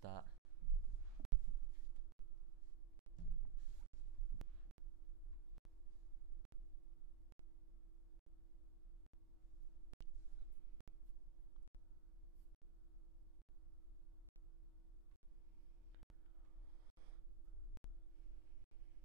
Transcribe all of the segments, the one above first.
start.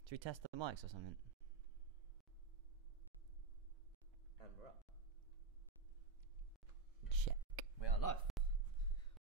Should we test the mics or something? And we're up. Check. We are live.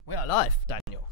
We are live, Daniel.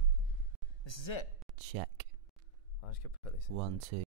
This is it. Check. I just could put this in. 1, 2.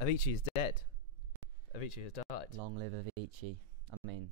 Avicii is dead. Avicii has died. Long live Avicii. I mean,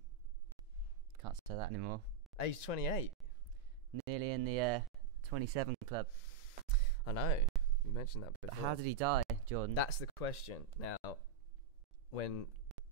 can't say that anymore. Age 28. Nearly in the 27 club. I know. You mentioned that But before. how did he die, Jordan? That's the question. Now, when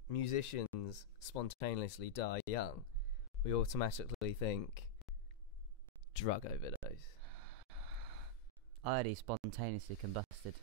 musicians spontaneously die young, we automatically think drug overdose. I heard he spontaneously combusted.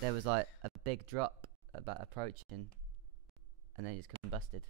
There was like a big drop about approaching, and then he just combusted.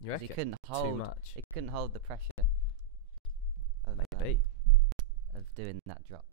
You reckon? He couldn't hold. Too much. He couldn't hold the pressure Maybe. of doing that drop.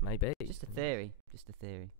Maybe. Just a theory. Just a theory.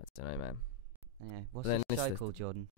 I don't know, man. Anyway, what's Then the show it's called, Jordan?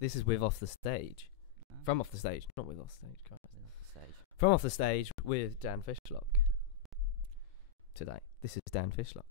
This is with Off the Stage. Oh, From Off the Stage, not with Off the Stage. Christ. off the stage. From Off the Stage with Dan Fishlock. Today. This is Dan Fishlock.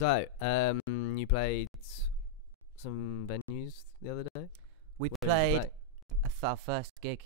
So, you played some venues the other day? We Where did you played play? our first gig,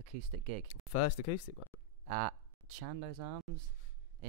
acoustic gig, First acoustic one. at Chando's Arms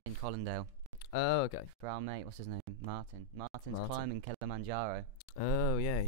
in Colindale. Oh, okay. For our mate, what's his name? Martin. Martin's Martin. climbing Kilimanjaro. Oh, yeah.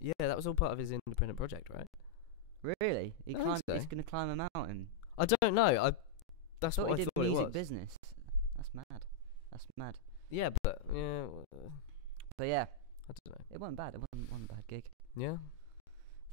Yeah, that was all part of his independent project, right? Really? I think so. He's going to climb a mountain. I don't know. That's Thought what he I did thought it music was. business. That's mad. That's mad. Yeah, but yeah, But yeah, I don't know. it wasn't bad. It wasn't a bad gig. Yeah.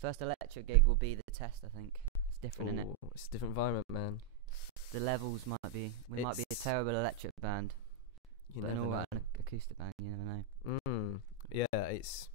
First electric gig will be the test, I think. It's different, innit? Ooh, it's a different environment, man. The levels might be. We might be a It's- terrible electric band, You but an never know. alright acoustic band. You never know. Yeah, it's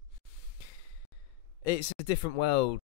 a different world,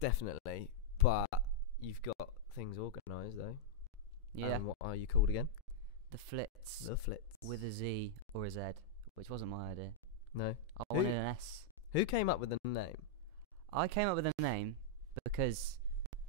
definitely. But you've got things organised though. Yeah. What are you called again? The Flits The Flits. with a Z or a Z, which wasn't my idea. No. I Who- wanted an S. Who came up with the name? I came up with a name because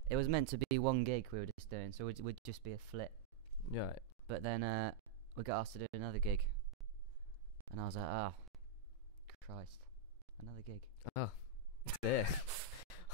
it was meant to be one gig we were just doing, so it would just be a flit. Right. But then we got asked to do another gig, and I was like, Christ, another gig. Oh, dear.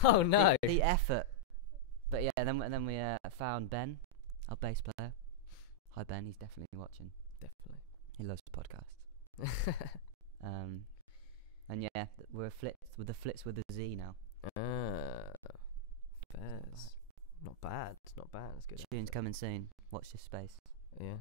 Oh no. The effort. But yeah, then we found Ben, our bass player. Hi Ben, he's definitely watching. Definitely. He loves podcasts. And yeah, we're the Flits with a Z now. Fairs. Not bad. Not bad. That's good. Tunes coming soon. Watch this space. Yeah.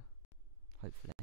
Hopefully.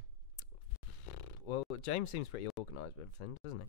Well, James seems pretty organised with everything, doesn't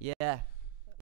he? Yeah.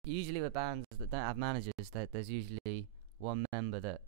Usually with bands that don't have managers, there's usually one member that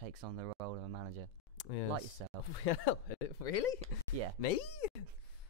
takes on the role of a manager. Yeah. Like yourself. Well, really? Yeah. Me?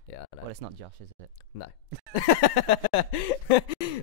Yeah, I know. Well, it's not Josh, is it? No.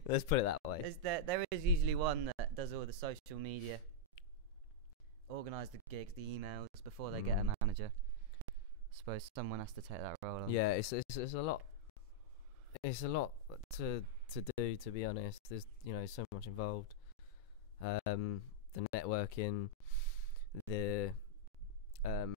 Let's put it that way. There is usually one that does all the social media, organise the gigs, the emails before they get a manager. I suppose someone has to take that role on. Yeah, it's a lot. It's a lot to do, to be honest. There's so much involved. The networking, the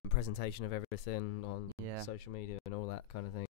presentation of everything on social media and all that kind of thing.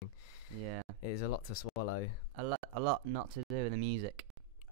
Yeah. It is a lot to swallow. A lot not to do in the music.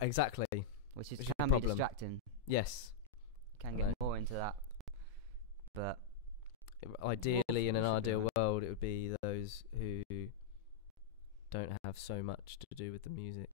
Exactly. Which is can the be problem. distracting. Yes. Can I get know. more into that. But Ideally, in an what should be ideal right. world, it would be those who don't have so much to do with the music.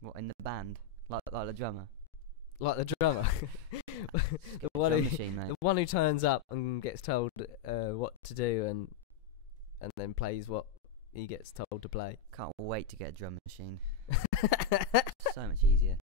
what, in the band? Like the drummer? Like the drummer. the Drum machine, mate. the one who turns up and gets told what to do and then plays what he gets told to play. Can't wait to get a drum machine. So much easier.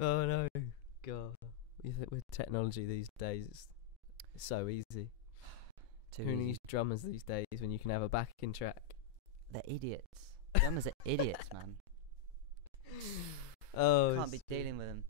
Oh no, God! You think with technology these days, it's so easy. Too Who easy. needs drummers these days when you can have a backing track? They're idiots. Drummers are idiots, man. Oh, Can't be dealing with them.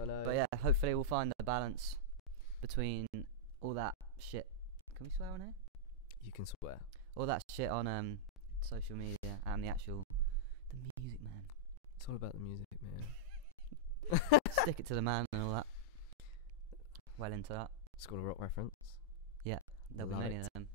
I know. But yeah, hopefully we'll find the balance between all that shit. Can we swear on here? You can swear. All that shit on social media and the music man. It's all about the music, man. Stick it to the man and all that. Well into that. School of Rock reference. Yeah, there'll be Love many it. of them.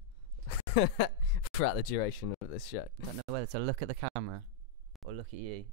Throughout the duration of this show. Don't know whether to look at the camera or look at you.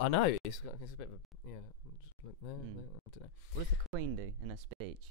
I know, it's a bit of a... Yeah, just look there, Mm. there, I don't know. What does the Queen do in her speech?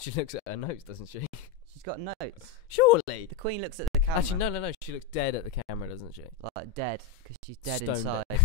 She looks at her notes, doesn't she? She's got notes. Surely! The Queen looks at the camera. Actually, no. She looks dead at the camera, doesn't she? Like dead, because she's dead Stoned inside. it.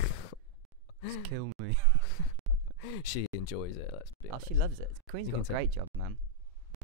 Just kill me. She enjoys it, let's be Oh, honest. she loves it. The Queen's You got can a tell. great job, man.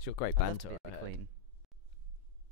She got great I'd love banter to be at the her head. Queen.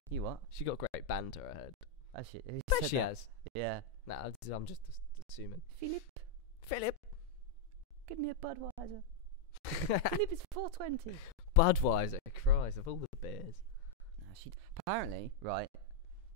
You what? She got great banter at her head. Has she? Who Bet said she that? has. Yeah. Nah, I'm just assuming. Philip, give me a Budweiser. Philip is 420. Budweiser, Christ, of all the beers. Nah, she apparently, right,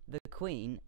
the Queen,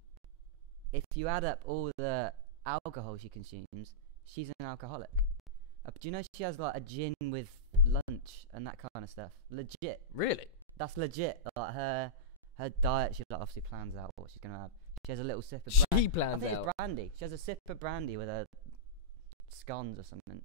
if you add up all the alcohol she consumes, she's an alcoholic. Do you know she has like a gin with lunch and that kind of stuff? Legit. Really? That's legit. Like her diet, she like obviously plans out what she's gonna have. She has a little sip of She I plans think out. it's brandy. She has a sip of brandy with her scones or something,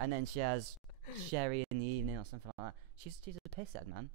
and then she has sherry in the evening or something like that. She's a pisshead, man.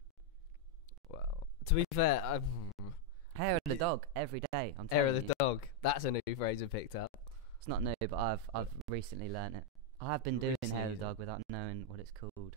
Well, to be fair, Hair of the dog every day. I'm Hair telling of you. the dog. That's a new phrase I picked up. It's not new, but I've recently learnt it. I have been doing hair of the Recently. dog without knowing what it's called.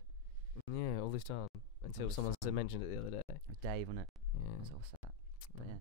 Yeah, all this time. Until this someone time. mentioned it the other day. With Dave on it. Yeah. What's that? But yeah.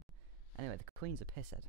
Anyway, the Queen's a pisshead.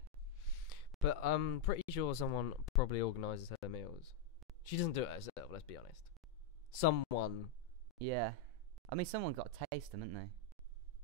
But I'm pretty sure someone probably organises her meals. She doesn't do it herself, let's be honest. Someone. Yeah. I mean, someone got to taste them, haven't they?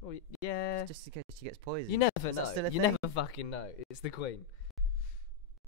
Well, yeah. Just in case she gets poisoned. You never Is that know. still a You thing? never fucking know. It's the Queen.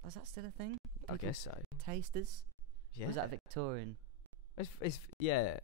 Is that still a thing? I People- guess so. Tasters? Yeah. Or was that Victorian? It's yeah.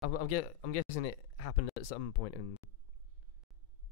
I'm guessing it happened at some point in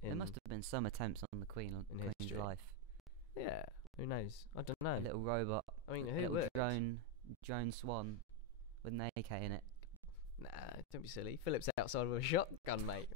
There must have been some attempts on the Queen's history. life. Yeah. Who knows? I don't know. A little robot. I mean, a who little would? drone swan with an AK in it. Nah, don't be silly. Philip's outside with a shotgun, mate.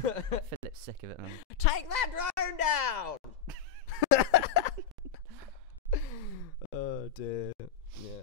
Philip's sick of it, man. Take that drone down! Oh dear. Yeah.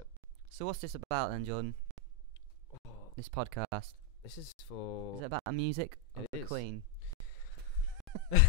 So what's this about then, Jordan? Oh, This podcast? this is for. Is it about the music of It the is. Queen? Suppose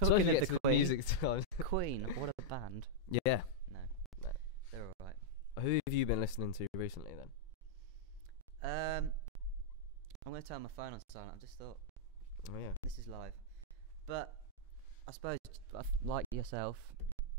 Talking we of get the to Queen. music time. Queen, what a band. Yeah. No. No. They're alright. Who have you been listening to recently then? I'm going to turn my phone on silent. I just thought, Oh yeah. this is live. But I suppose, like yourself,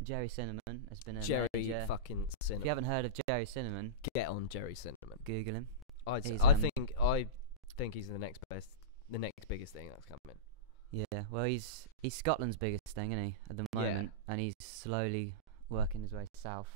Jerry Cinnamon has been a Jerry major... fucking If Cinnamon. you haven't heard of Jerry Cinnamon, Get on Jerry Cinnamon. Google him. He's, I think he's the next biggest thing that's coming. Yeah, well, he's Scotland's biggest thing, isn't he, at the Yeah. moment? And he's slowly working his way south.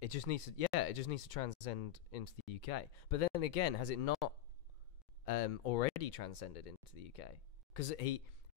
It just needs to transcend into the UK. But then again, has it not already transcended into the UK? Because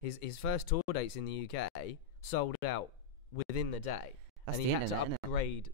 his first tour dates in the UK sold out within the day, That's and the he had internet, to innit? upgrade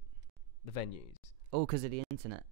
the venues. All because of the internet.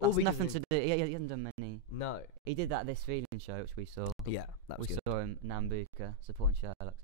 All That's because nothing of to do. He hasn't done many. No. He did that This Feeling show, which we saw. Yeah, that was We good. saw him Nambuka supporting Sherlock.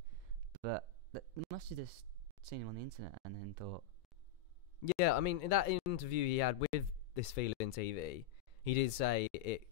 But they must have just seen him on the internet and then thought, Yeah, I mean, in that interview he had with This Feeling TV, he did say it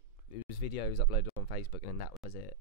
was videos uploaded on Facebook, and then that was it.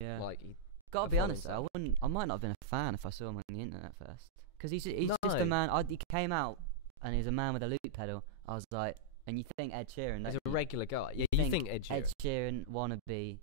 yeah. Like, he, Gotta a be following honest, though, stuff. I might not have been a fan if I saw him on the internet first. Because he's just No. a man. He came out and he's a man with a loop pedal. I was like, and you think Ed Sheeran, he's don't a you? regular guy. Yeah, you think Ed Sheeran. Ed Sheeran wannabe,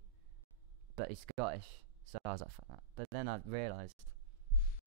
but he's Scottish. So I was like, fuck that. But then I realised,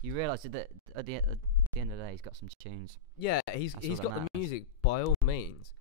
you realise that at the end of the day, he's got some tunes. Yeah, he's That's all that got the matters. music by all means,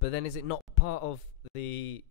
but then is it not part of the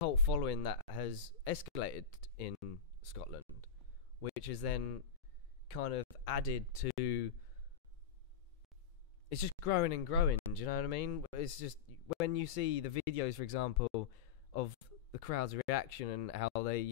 cult following that has escalated in Scotland, which is then kind of added to? It's just growing and growing. Do you know what I mean? It's just when you see the videos, for example, of the crowd's reaction and how they,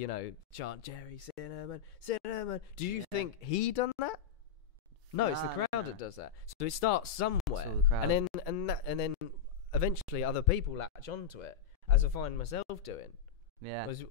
chant Jerry Cinnamon, Cinnamon. Do you Yeah. think he done that? No, it's the No, crowd no. that does that. So it starts somewhere, It's all the crowd. and then eventually other people latch onto it, as I find myself doing. Yeah. As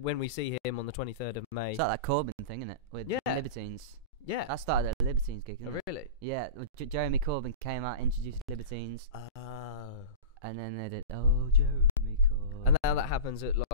when we see him on the 23rd of May. It's like that Corbyn thing, isn't it? With Yeah. Libertines. Yeah. That started at a Libertines gig, didn't Oh, it? really? Yeah. Jeremy Corbyn came out, introduced Libertines, Oh. and then they did, oh, Jeremy Corbyn. And now that happens at that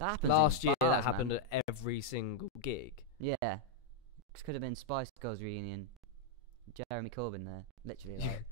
happens last in year. bars, That happened man. at every single gig. Yeah. This could have been Spice Girls reunion. Jeremy Corbyn there, literally like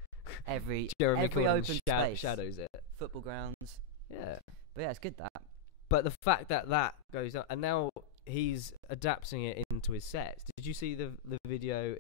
every Jeremy every Corbyn open space, shadows it. football grounds. Yeah. But yeah, it's good that. But the fact that goes up, and now he's adapting it into his sets. Did you see the video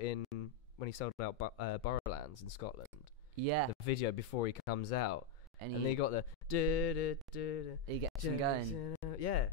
when he sold out Borderlands in Scotland? Yeah. The video before he comes out, And and they got the he gets him going. Yeah.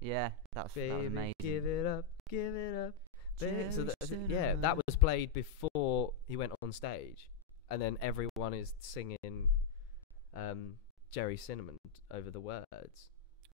Yeah, that was amazing. Give it up, give it up. So Jason, that was played before he went on stage, and then everyone is singing Jerry Cinnamon over the words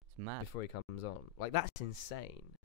It's mad. before he comes on. Like, that's insane.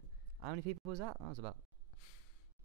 How many people was that? That was about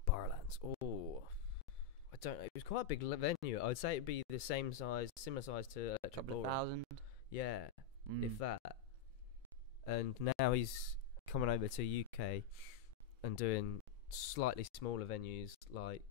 Barrowlands. Oh, I don't know. It was quite a big venue. I would say it'd be the same size, similar size to a Electric couple of Ballroom. thousand. Yeah, Mm. if that. And now he's coming over to UK and doing slightly smaller venues like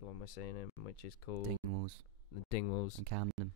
the one we're seeing him, which is called Dingwalls the Dingwalls. and Camden.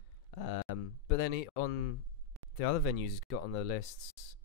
But then he on the other venues he's got on the lists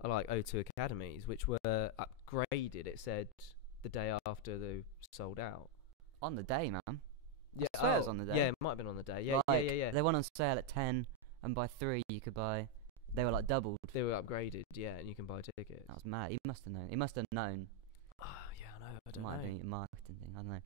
are like O2 Academies, which were upgraded. It said the day after they sold out. On the day, man. Yeah, I swear it was on the day. Yeah, it might have been on the day. Yeah, Like, yeah. They went on sale at 10, and by 3 you could buy. They were like doubled. They were upgraded. Yeah, and you can buy tickets. That was mad. He must have known. He must have known. Oh, yeah, I know. I It don't might know. be a marketing thing. I don't know.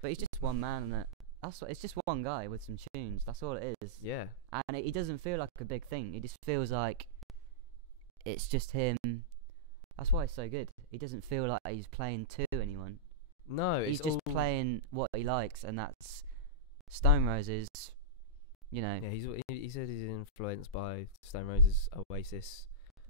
But he's just one man, and that's what. It's just one guy with some tunes. That's all it is. Yeah. And he doesn't feel like a big thing. It just feels like it's just him. That's why it's so good. He doesn't feel like he's playing to anyone. No, He's it's just all playing what he likes, and that's Stone Roses. You know, Yeah, he said he's influenced by Stone Roses, Oasis,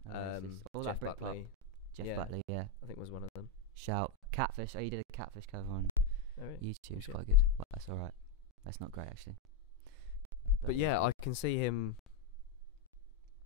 Oasis, all Jeff that Britpop. Buckley. Jeff yeah. Buckley, yeah. I think was one of them. Shout Catfish. Oh, you did a Catfish cover on Oh, really? YouTube. It's shit. quite good. Well, that's all right. That's not great actually. But yeah, I can see him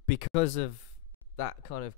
because of that kind of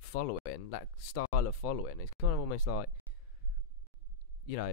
following, that style of following. It's kind of almost like, you know,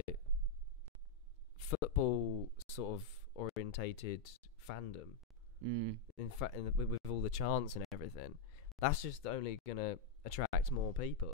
football sort of orientated fandom. In fact, with all the chants and everything, that's just only gonna attract more people.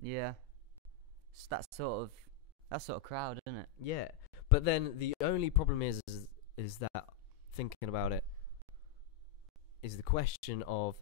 Yeah. It's that sort of crowd, isn't it? Yeah, but then the only problem is that thinking about it is the question of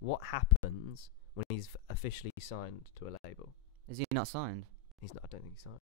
what happens when he's officially signed to a label. Is he not signed? He's not. I don't think he's signed.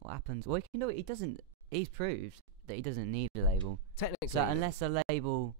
What happens? Well, you know, he doesn't. He's proved that he doesn't need a label. Technically, So unless a label,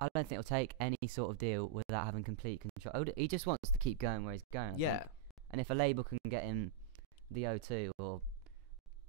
I don't think he'll take any sort of deal without having complete control. He just wants to keep going where he's going. I yeah, think. And if a label can get him the O2 or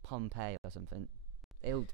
Pompeii or something, I don't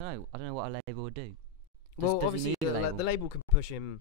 know. I don't know what a label would do. well, does he obviously need a label? the label can push him,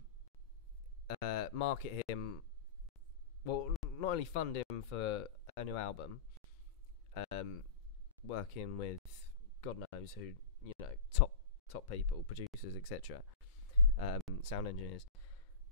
market him. Well, not only fund him for a new album, working with God knows who, you know, top people, producers, etc., sound engineers,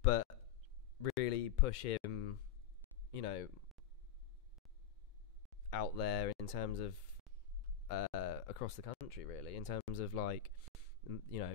but really push him, you know, out there in terms of across the country, really, in terms of like, you know,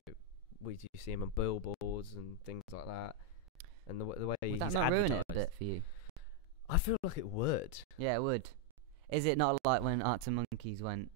we do see him on billboards and things like that, and the way Would he's that not ruin it a advertised. bit for you? I feel like it would. Yeah, it would. Is it not like when Arts and Monkeys went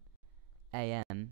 AM,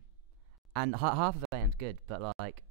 and half of AM's good, but like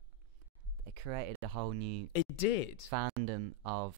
it created a whole new It did. fandom of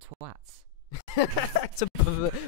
twats. To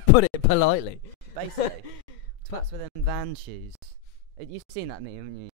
put it politely. Basically, twats with them van shoes. You've seen that meme, haven't you?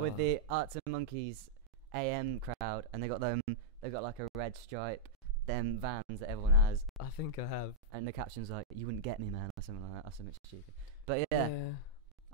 With the Arts and Monkeys AM crowd, and they got like a red stripe, them vans that everyone has, I think I have. and the caption's like, "You wouldn't get me, man," or something like that, or something stupid. But yeah,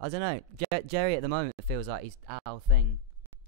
I don't know. Jerry at the moment feels like he's our thing.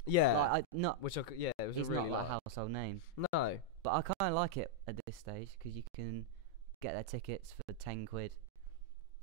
Yeah. Like, Which it was he's a really not like a household name. No. But I kind of like it at this stage because you can get their tickets for £10,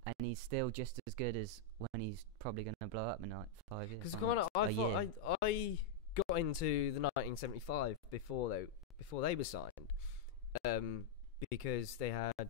and he's still just as good as when he's probably going to blow up in like 5 years. Because year. I got into the 1975 before they were signed, because they had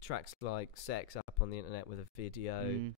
tracks like "Sex" up on the internet with a video,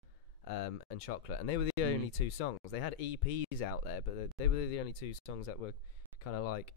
and "Chocolate," and they were the only two songs. They had EPs out there, but they were the only two songs that were kind of like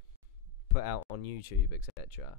put out on YouTube, etc.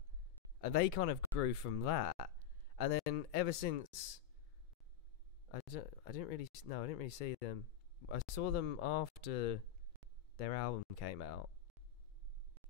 And they kind of grew from that. And then ever since, I didn't really see them. I saw them after their album came out.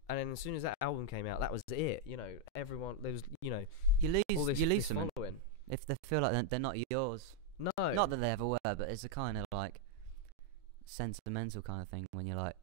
And then as soon as that album came out, that was it. You know, everyone, there was, you know, you lose them following. If they feel like they're not yours. No. Not that they ever were, but it's a kind of like sentimental kind of thing when you're like,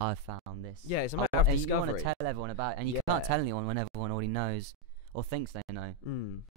I found this. Yeah, it's a matter of discovery. You want to tell everyone about it, and you can't tell anyone when everyone already knows or thinks they know.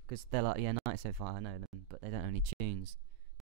Because they're like, yeah, 95, I know them, but they don't know any tunes.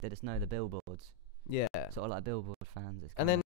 They just know the billboards. Yeah. Sort of like Billboard fans. And then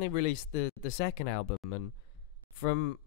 they released the second album, and from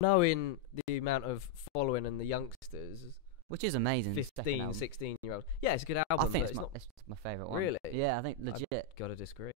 knowing the amount of following and the youngsters, which is amazing, 15, 16-year-olds. Yeah, it's a good album. I think it's my favourite one. Really? Yeah, I think legit. Gotta disagree.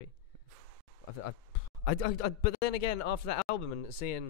But then again, after that album and seeing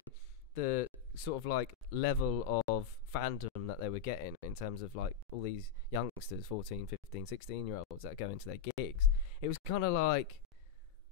the sort of like level of fandom that they were getting in terms of like all these youngsters, 14, 15, 16-year-olds that go into their gigs, it was kind of like,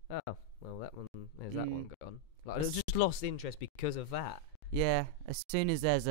oh, well, there's that one gone. Like, I just lost interest because of that. Yeah, as soon as there's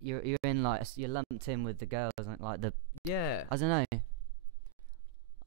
you're in like, you're lumped in with the girls, like the, I don't know.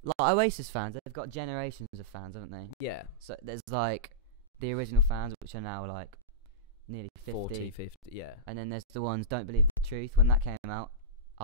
Like Oasis fans, they've got generations of fans, haven't they? Yeah. So there's like the original fans, which are now like nearly 50. 40, 50, yeah. And then there's the ones Don't Believe the Truth when that came out.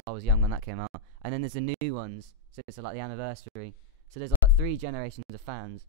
I was young when that came out. And then there's the new ones, so it's like the anniversary. So there's like 3 generations of fans.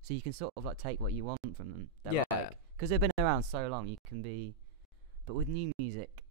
So you can sort of like take what you want from them. They're because they've been around so long, you can be. But with new music,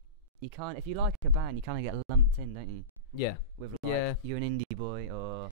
you can't. If you like a band, you kind of get lumped in, don't you? Yeah. With like you're an indie boy, or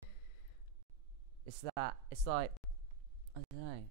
it's like I don't know.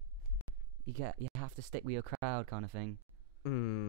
You have to stick with your crowd, kind of thing. Yeah.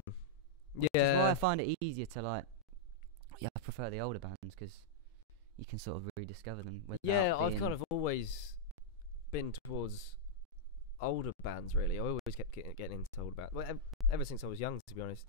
Which is why I find it easier to like. Yeah, I prefer the older bands because you can sort of rediscover them. I've kind of always been towards older bands. Really, I always kept getting into older bands. Well, ever since I was young, to be honest,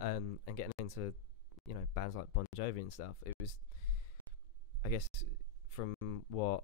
and getting into bands like Bon Jovi and stuff. It was, I guess, from what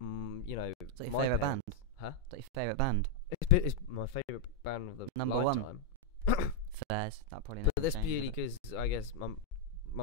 Is that your favourite band? Huh? Is that your favourite band? It's my favourite band of the number lifetime. One. Fairs. That probably. But that's purely because I guess mum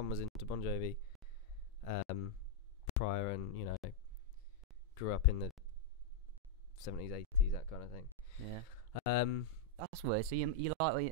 was into Bon Jovi prior, and grew up in the 70s, 80s, that kind of thing. Yeah. That's weird. So you like what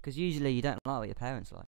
because usually you don't like what your parents like.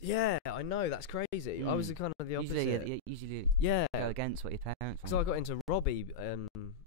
Yeah, I know, that's crazy. I was kind of the opposite. Usually go against what your parents want. So I got into Robbie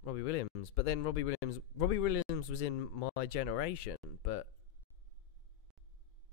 Williams, but then Robbie Williams was in my generation, but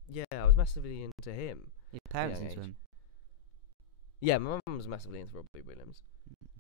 yeah, I was massively into him. Your parents into him? Yeah, my mum was massively into Robbie Williams,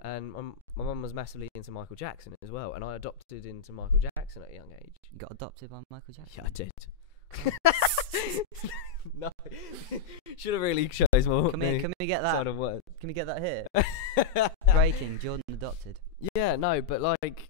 and my mum was massively into Michael Jackson as well, and I adopted into Michael Jackson at a young age. You got adopted by Michael Jackson? Yeah, I did. No, should have really chose more. Can we get that? Sort of words. Can we get that here? Breaking, Jordan adopted. Yeah, no, but like,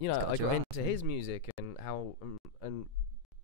I got into his music and how and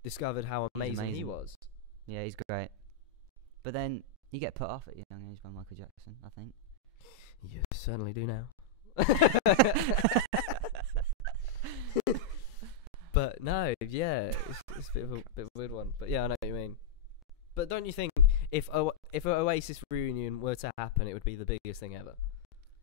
discovered how amazing he was. Yeah, he's great. But then you get put off at a young age by Michael Jackson, I think. You certainly do now. But no, yeah, it's a bit of a weird one. But yeah, I know what you mean. But don't you think if an Oasis reunion were to happen, it would be the biggest thing ever?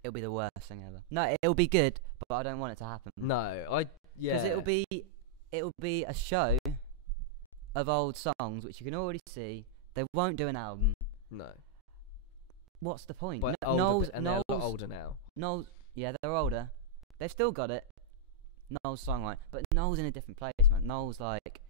It'll be the worst thing ever. No, it'll be good, but I don't want it to happen. No, because it'll be a show of old songs which you can already see. They won't do an album. No. What's the point? But they're a lot older now. Noel's, yeah, they're older. They've still got it. Noel's songwriting, but Noel's in a different place, man. Noel's like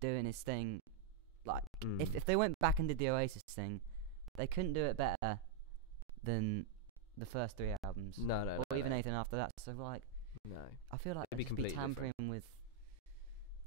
doing his thing. Like if they went back and did the Oasis thing, they couldn't do it better than the first 3 albums. No, or even anything after that. So like, no, I feel like it'd be tampering with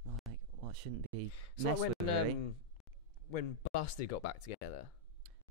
like what shouldn't be. It's like when really. when Busted got back together.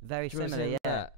Very Do you remember similar, seeing yeah. that?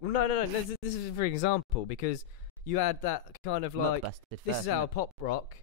Well, no. This is for example because you had that kind of like Busted this first, is our innit? pop rock,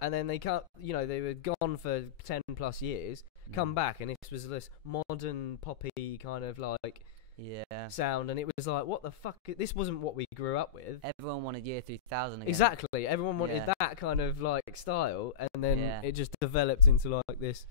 and then they can't. You know, they were gone for 10+ years. Come back, and this was this modern poppy kind of like Yeah. sound, and it was like, what the fuck? This wasn't what we grew up with. Everyone wanted Year 3000 again. Exactly. Everyone wanted Yeah. that kind of like style, and then Yeah. it just developed into like this.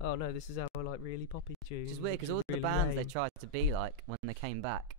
Oh no, this is our like really poppy tunes. Which is weird which because are all the really bands they lame. tried to be like when they came back,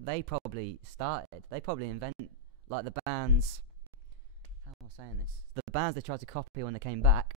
they probably started. They probably invented like the bands. How am I saying this? The bands they tried to copy when they came back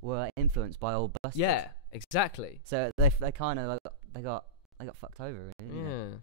were influenced by old Busted. Yeah, exactly. So they kind of like, they got fucked over. Really, didn't Yeah.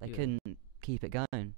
they Yeah. couldn't keep it going.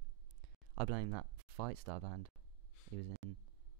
I blame that Fight Star band he was in.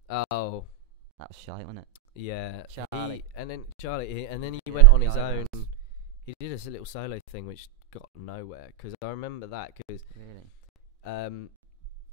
Oh, That was shite, wasn't it? yeah. Charlie. And then he Yeah, went on the his own. eyebrows. He did a little solo thing which got nowhere. Because I remember that because Really?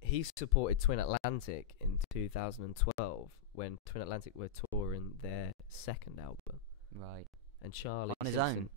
he supported Twin Atlantic in 2012 when Twin Atlantic were touring their second album, Right. and Charlie On his Simpson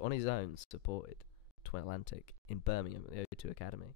on his own supported Twin Atlantic in Birmingham at the O2 Academy.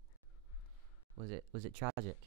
Was it tragic?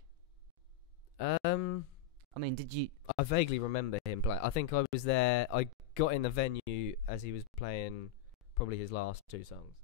Um, I mean, did you? I vaguely remember him playing. I think I was there. I got in the venue as he was playing probably his last two songs.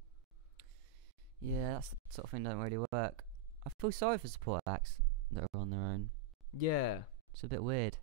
Yeah, that's the sort of thing that don't really work. I feel sorry for support acts that are on their own. Yeah, It's a bit weird.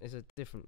it's a different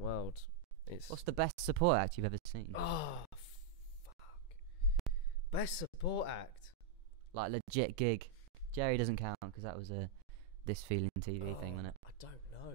world. It's What's the best support act you've ever seen? oh fuck. Best support act. Like legit gig. Jerry doesn't count because that was a This Feeling TV thing, wasn't it? I don't know.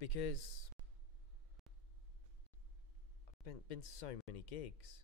Because I've been to so many gigs.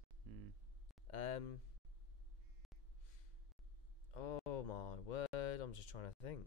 Oh my word! I'm just trying to think.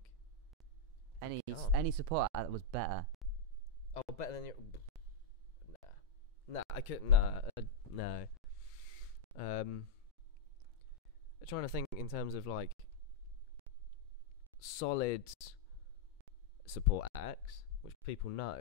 Any support act that was better. Oh, better than you. Nah, I couldn't. Nah, no. I'm trying to think in terms of like solid support acts, which people know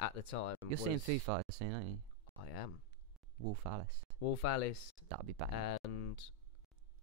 at the time. You're seeing Foo Fighters soon, aren't you? I am. Wolf Alice. Wolf Alice That'd be bad. and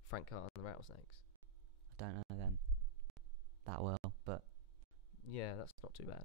Frank Carr and the Rattlesnakes. I don't know them that well, but Yeah, that's not too bad.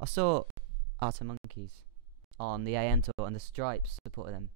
I saw Arctic Monkeys on the AM tour, and the Stripes supported them.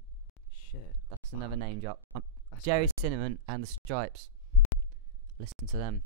Shit. That's another name drop. That's Jerry great. Cinnamon and the Stripes. Listen to them.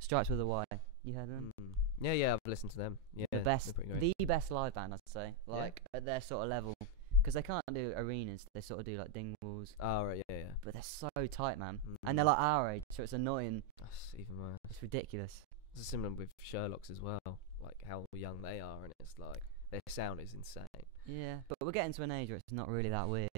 Stripes with a Y. You heard of them? Yeah, I've listened to them. Yeah, The they're best, pretty great. the best live band, I'd say. Like at their sort of level, because they can't do arenas. They sort of do like Dingwalls, Oh right, yeah. but they're so tight, man. Mm. And they're like our age, so it's annoying. That's even worse. It's ridiculous. It's similar with Sherlock's as well. Like how young they are, and it's like their sound is insane. Yeah, but we're getting to an age where it's not really that weird.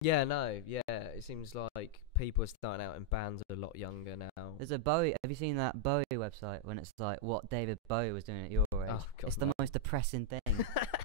Yeah, no, yeah. It seems like people are starting out in bands a lot younger now. There's a Bowie. Have you seen that Bowie website when it's like what David Bowie was doing at your age? Oh, God, It's the no. most depressing thing.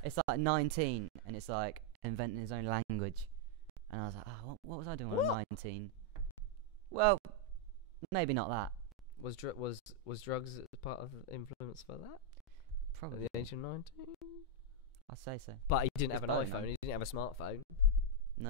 It's like 19, and it's like inventing his own language. And I was like, oh, what was I doing when I was 19? Well, maybe not that. Was drugs part of the influence for that? Probably. At the age of 19? I'd say so. But he didn't It's have an Bowie, iPhone. man. He didn't have a smartphone. No.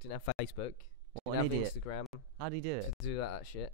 Didn't have Facebook. What Didn't an have idiot. Instagram How do you do to it? do that shit.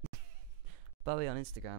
Bowie on Instagram.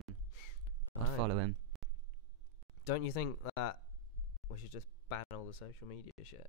I Right. follow him. Don't you think that we should just ban all the social media shit?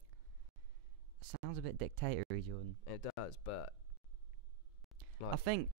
Sounds a bit dictatory, Jordan. It does, but I like, think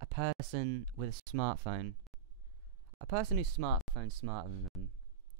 a person with a smartphone, a person whose smartphone's smarter than them,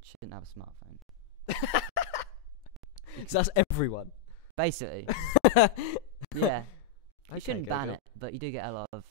shouldn't have a smartphone. so that's everyone. Basically. Yeah. You Okay, shouldn't ban Google. it, but you do get a lot of.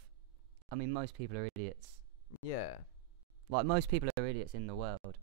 I mean, most people are idiots. Yeah. Like, most people are idiots in the world.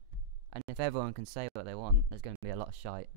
And if everyone can say what they want, there's going to be a lot of shite.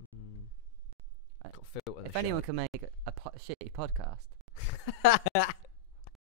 Got to filter the If anyone shit. can make a shitty podcast.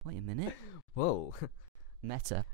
Wait a minute. Whoa. Meta.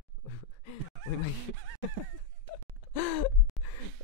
We make.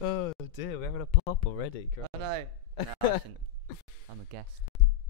Oh dear, we're having a pop already. Christ. I know. No, I shouldn't. I'm a guest.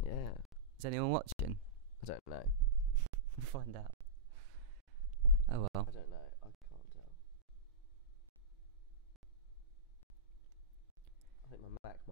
Yeah. Is anyone watching? I don't know. We'll find out. Oh well. I don't know. I can't tell.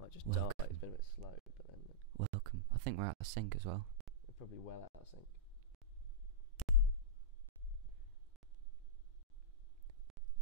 Might just Welcome. die. It's been a bit slow, but then Welcome. I think we're out of sync as well. we're probably well out of sync.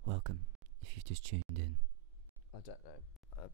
Welcome. If you've just tuned in. I don't know.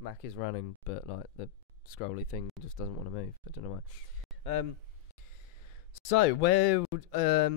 Mac is running, but like the scrolly thing just doesn't want to move. I don't know why. So where are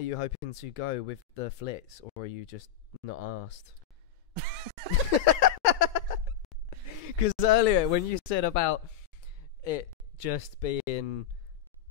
you hoping to go with the flits, or are you just not asked? Because earlier when you said about it just being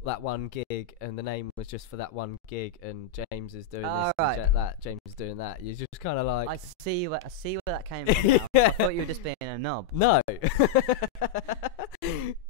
that one gig and the name was just for that one gig, and James is doing this, right. and that James is doing that, you're just kind of like, I see where that came from now. I thought you were just being a knob. no.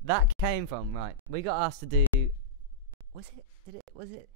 That came from, right, we got asked to do, was it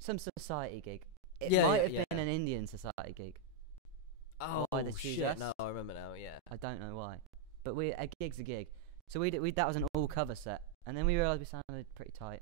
some society gig? It might have been an Indian society gig. Oh Why they choose shit! us? No, I remember now. Yeah. I don't know why, but a gig's a gig. So that was an all cover set, and then we realised we sounded pretty tight.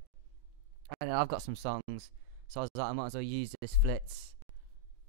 And then I've got some songs, so I was like, I might as well use this flits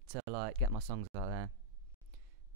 to like get my songs out there.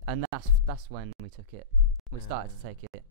And that's when we took it. We started to take it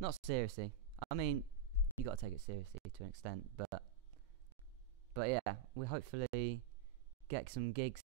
not seriously. I mean, you got to take it seriously to an extent, but yeah, we hopefully get some gigs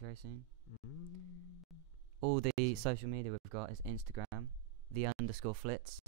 very soon. All the social media we've got is Instagram, _flits.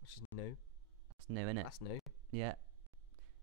Which is new. That's new, innit? That's new. Yeah.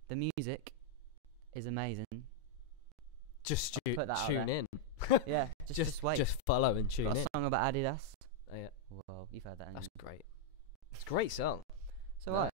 The music is amazing. Just put that out tune there. in. Yeah, just wait. Just follow and tune got in. a song about Adidas. Oh, yeah. Well, you've heard that. That's great. It's a great song. So right.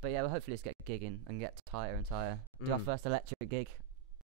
But yeah, we'll hopefully just get gigging and get tighter and tighter. Do our first electric gig.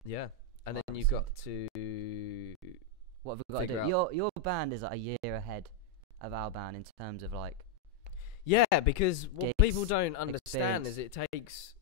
Yeah. And then Quite you've got soon. to What have we got to figure do? out- Your band is like a year ahead of our band in terms of like yeah, because what gigs, people don't understand is experience.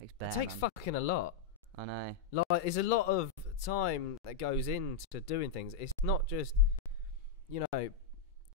it bare, takes man. fucking a lot. I know. Like, it's a lot of time that goes into doing things. It's not just,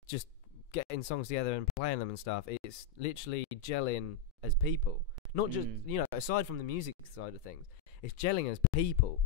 just getting songs together and playing them and stuff. It's literally gelling as people. Not just, aside from the music side of things, it's gelling as people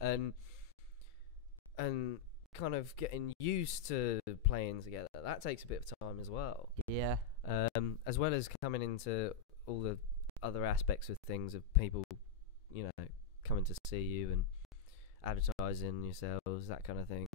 and kind of getting used to playing together. That takes a bit of time as well. Yeah. As well as coming into all the other aspects of things, of people, coming to see you and advertising yourselves, that kind of thing.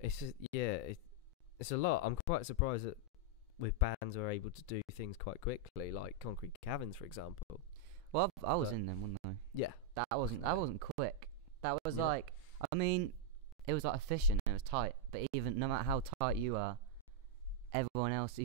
It's just, it's a lot. I'm quite surprised that with bands are able to do things quite quickly, like Concrete Caverns, for example. Well, I was in them, wasn't I? Yeah. That wasn't quick. That was like, I mean, it was like efficient and it was tight. But even no matter how tight you are, everyone else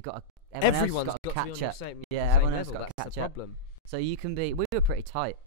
Everyone's got to got to be on catch your up. same Yeah, everyone else level. got to That's catch the up. problem. So you can be. We were pretty tight,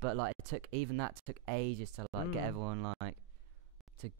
but like it took ages to like get everyone like to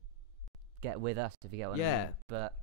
get with us, if you get what I mean. But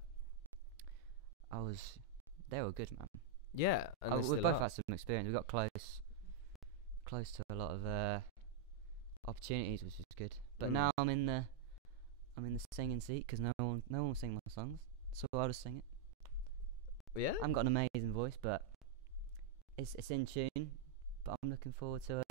they were good, man. Yeah, and We both had some experience. We got close to a lot of opportunities, which is good. But now I'm in the singing seat because no one will sing my songs, so I'll just sing it. Yeah, I haven't got an amazing voice, but it's in tune. But I'm looking forward to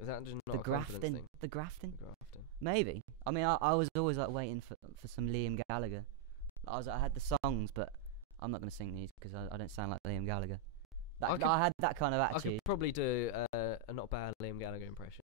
is that just not the a confidence grafting. thing? The grafting. The grafting. Maybe. I mean, I was always like waiting for some Liam Gallagher. I had the songs, but I'm not gonna sing these because I don't sound like Liam Gallagher. I had that kind of I attitude. could probably do a not bad Liam Gallagher impression.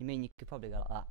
You mean you could probably go like that?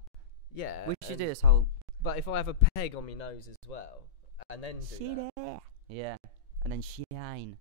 Yeah. We should do this whole. But if I have a peg on my nose as well, and then do that. Yeah, and then shine.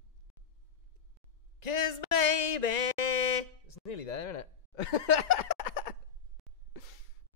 'Cause maybe it's nearly there, isn't it?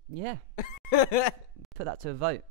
Yeah. Put that to a vote.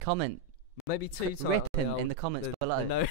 Comment. Maybe too tight. Rip him in the comments below. Maybe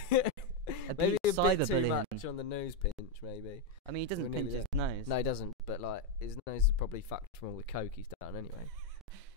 a bit too cyberbullying. much on the nose pinch, maybe. I mean, he doesn't We're pinch nearly his nose. No, he doesn't. But like, his nose is probably fucked from all the coke he's done anyway.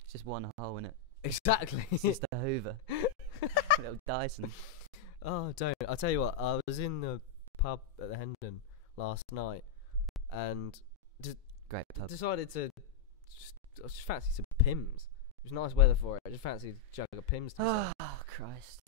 It's just one hole in it. Exactly. It's just a Hoover. Little Dyson. Oh, don't. I'll tell you what. I was in the pub at the Hendon last night, and Great pub. decided to I just fancy some Pims. It was nice weather for it. I just fancied a jug of Pims to myself. Oh, Christ.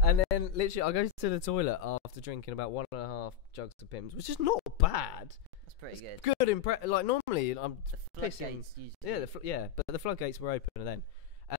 And then literally I go to the toilet after drinking about 1.5 jugs of Pims, which is not bad. That's pretty good. Good like normally I'm The pissing. floodgates usually. Yeah, but the floodgates were open then,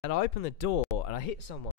and I opened the door and I hit someone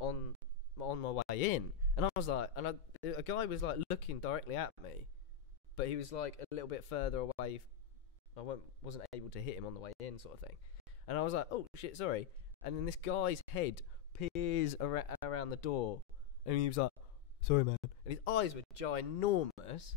on my way in, and I was like, a guy was like looking directly at me, but he was like a little bit further away. I wasn't able to hit him on the way in, sort of thing. And I was like, oh shit, sorry. And then this guy's head peers around the door, and he was like, sorry, man. And his eyes were ginormous.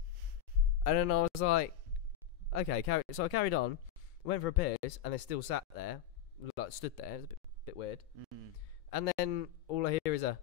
And then I was like, okay, so I carried on, went for a piss, and they still sat there, like stood there. It was a bit weird. Mm. And then all I hear is the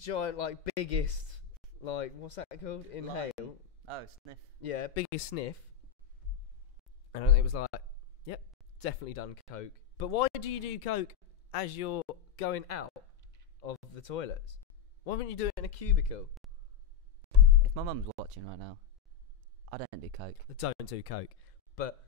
giant, like, biggest, like, what's that called? Inhale. Oh, sniff. Yeah, biggest sniff. And it was like, yep, definitely done coke. But why do you do coke as you're going out of the toilets? Why wouldn't you do it in a cubicle? If my mum's watching right now, I don't do coke. Don't do coke. But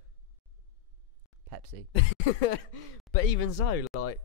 Pepsi. But even so, like,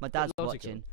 my dad's watching.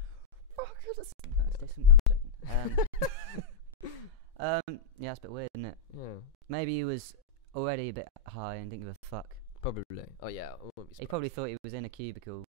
Yeah, it's a bit weird, isn't it? Yeah. Maybe he was already a bit high and didn't give a fuck. Probably. Oh yeah, I wouldn't be surprised. He probably thought he was in a cubicle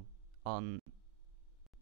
on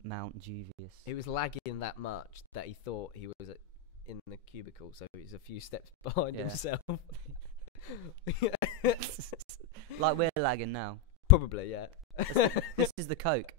Mount Juvius. He was lagging that much that he thought he was in the cubicle, so he was a few steps behind himself. Like we're lagging now. Probably, yeah. This is the coke.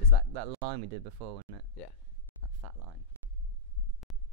It's that line we did before, wasn't it? Yeah. That fat line.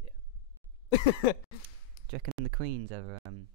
Yeah. Do you reckon the Queen's ever I'm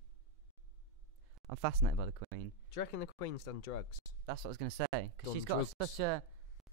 fascinated by the Queen. Do you reckon the Queen's done drugs? That's what I was going to say. Because she's got such a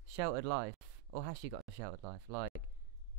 sheltered life. Or has she got a sheltered life? Like,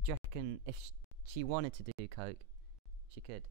do you reckon if she wanted to do coke, she could?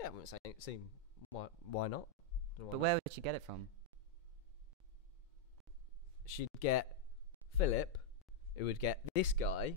Yeah, I wouldn't see why not. But where would she get it from? She'd get Philip, who would get this guy,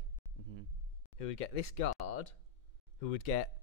who would get this guard, who would get...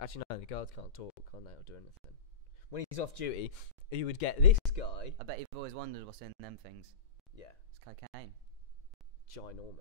Actually, no, the guards can't talk, can't they, or do anything. When he's off duty, he would get this guy. I bet you've always wondered what's in them things. Yeah. It's cocaine. Ginormous.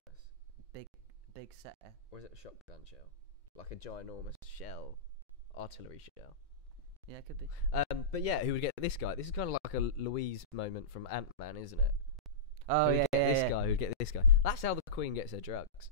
Big set. Or is it a shotgun shell? Like a ginormous shell. Artillery shell. Yeah, it could be. But yeah, who would get this guy? This is kind of like a Louise moment from Ant-Man, isn't it? Oh, yeah, this guy, who'd get this guy. That's how the Queen gets her drugs.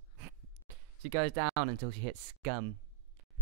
She goes down until she hits scum.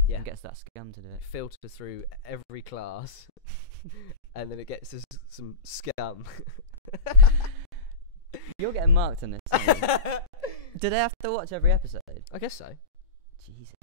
Yeah. And gets that scum to do it. Filter through every class. And then it gets us some scum. You're getting marked on this, aren't you? Do they have to watch every episode? I guess so. Jesus.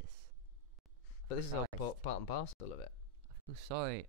But this is all part and parcel of it. I feel sorry.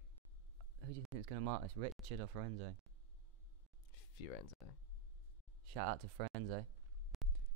Who do you think is going to mark this? Richard or Forenzo? Fiorenzo. Shout out to Forenzo.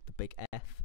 The big F.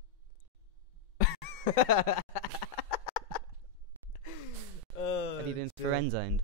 Have you been Forenzoned?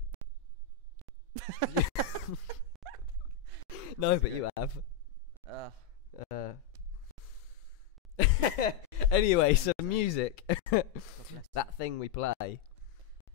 No, but you have. Anyway, so music. That thing we play.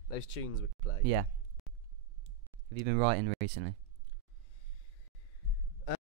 Those tunes we play. Yeah. Have you been writing recently?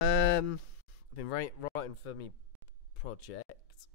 I've been writing for me project.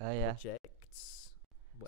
Oh yeah. Projects.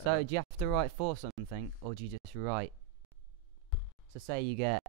So do you have to write for something, or do you just write? So say you get,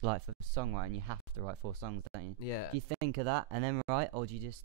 like for songwriting, you have to write 4 songs, don't you? Yeah. Do you think of that and then write, or do you just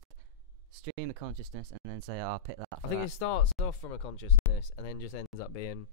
stream of consciousness and then say, oh, I'll pick that for I think that? it starts off from a consciousness and then just ends up being,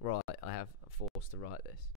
right, I have forced to write this.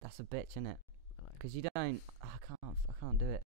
That's a bitch, isn't it? Because you don't. I can't do it.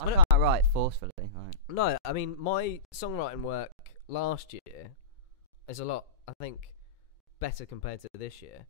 I can't write forcefully. Like. No, I mean my songwriting work last year is a lot, I think, better compared to this year,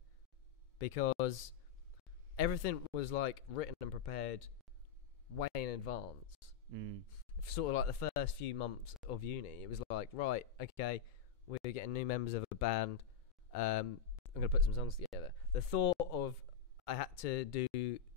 because everything was like written and prepared way in advance. Sort of like the first few months of uni, it was like, right, okay, we're getting new members of a band. I'm gonna put some songs together. The thought of I had to do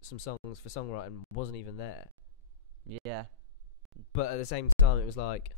some songs for songwriting wasn't even there. Yeah. But at the same time, it was like,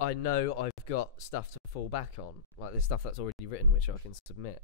I know I've got stuff to fall back on. Like, there's stuff that's already written which I can submit.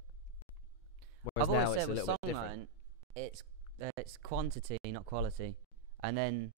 Whereas I've now always it's said a with little bit different. It's quantity, not quality. And then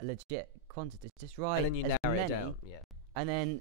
legit quantity. Just write and then you as narrow many, it down. Yeah. And then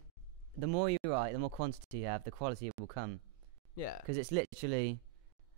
the more you write, the more quantity you have, the quality will come. Yeah. Because it's literally...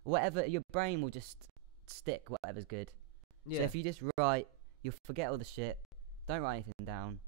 Whatever, your brain will just stick whatever's good. Yeah. So if you just write, you'll forget all the shit. Don't write anything down.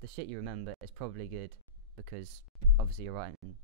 The shit you remember is probably good because obviously you're writing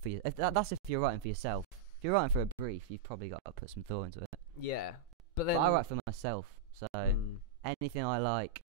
for you. That's if you're writing for yourself. If you're writing for a brief, you've probably got to put some thought into it. Yeah. But then I write for myself, so anything I like,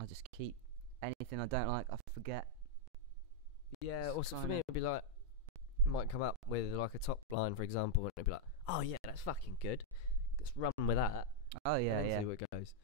I just keep. Anything I don't like, I forget. Yeah. Also, for me, it'd be like, might come up with like a top line, for example, and it'd be like, oh yeah, that's fucking good. Let's run with that. Oh yeah, yeah. See where it goes.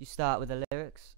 You start with the lyrics,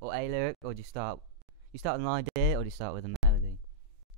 or a lyric, or do you start with an idea, or do you start with a melody,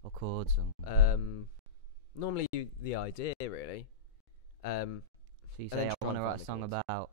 or chords, or? Normally the idea really. So you say I want to write a song about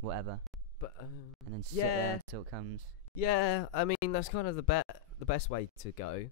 whatever, but and then sit there till it comes. Yeah, I mean that's kind of the best way to go.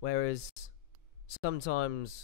Whereas sometimes,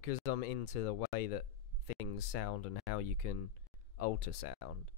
because I'm into the way that things sound and how you can alter sound,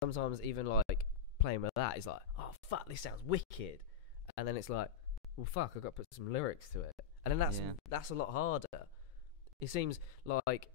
sometimes even like playing with that is like, oh fuck, this sounds wicked, and then it's like, well fuck, I've got to put some lyrics to it, and then that's a lot harder. It seems like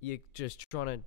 you're just trying to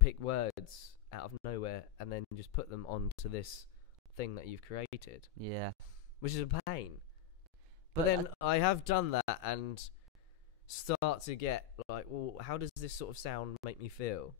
pick words out of nowhere and then just put them onto this thing that you've created. Yeah, which is a pain. But then I have done that and start to get like, well, how does this sort of sound make me feel?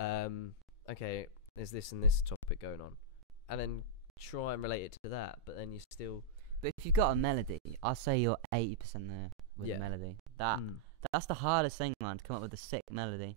Okay, there's this and this topic going on, and then try and relate it to that. But then you still. But if you've got a melody, I'll say you're 80% there with the melody. That's the hardest thing, man, to come up with a sick melody.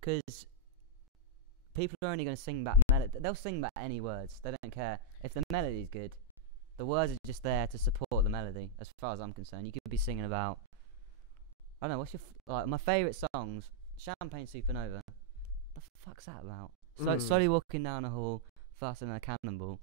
Because people are only going to sing about melody. They'll sing about any words. They don't care if the melody's good. The words are just there to support the melody, as far as I'm concerned. You could be singing about, I don't know, what's your like my favourite songs? Champagne Supernova. The fuck's that about? Slowly walking down a hall faster than a cannonball,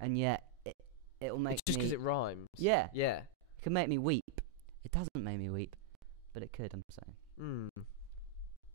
and yet it'll make it's just because it rhymes. Yeah. Yeah. It can make me weep. It doesn't make me weep, but it could. I'm saying.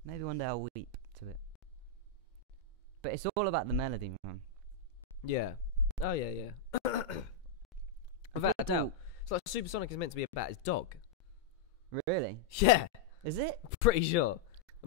Maybe one day I'll weep to it. But it's all about the melody, man. Yeah. Oh yeah, yeah. Without a doubt. It's like Supersonic is meant to be about his dog. Really? Yeah. Is it? I'm pretty sure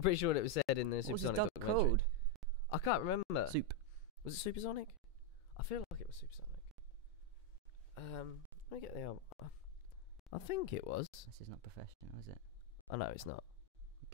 what it was said in the Supersonic What's his dog documentary. called? I can't remember. Soup. Was it Supersonic? I feel like it was Supersonic. Let me get the album. I think it was. This is not professional, is it? Oh no, it's not.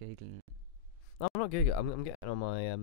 Googling it. No, I'm not Googling. I'm getting on my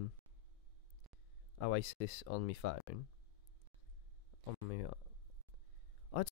Oasis on my phone. On me. I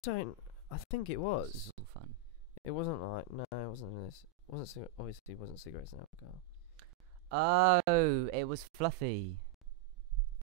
think it was. This is all fun. It wasn't like no, it wasn't this. Obviously, it wasn't cigarettes and alcohol. Oh, it was Fluffy.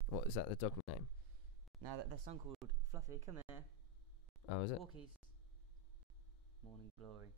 What is that? The dog name? Now that there's a song called Fluffy, come here. Oh, is it? Walkies. Morning Glory.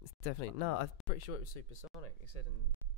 It's definitely no. I'm pretty sure it was Supersonic. It said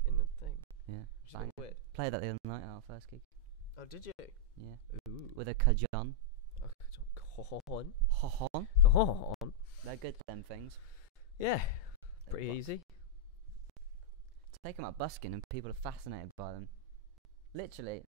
in the thing. Yeah. Which is a bit weird. Played that the other night at our first gig. Oh, did you? Yeah. Ooh. With a cajon. Cajon. They're good, them things. Yeah. Pretty easy. Take them out busking and people are fascinated by them. Literally,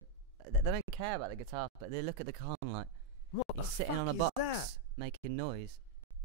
they don't care about the guitar, but they look at the car and like, what he's sitting on a box making noise.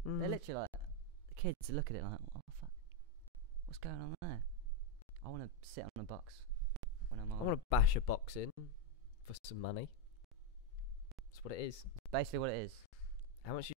They're literally like, the kids look at it like, what the fuck? What's going on there? I want to sit on a box when I'm on. I want to bash a box in for some money. That's what it is. Basically what it is. How much,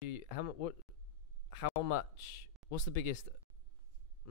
what's the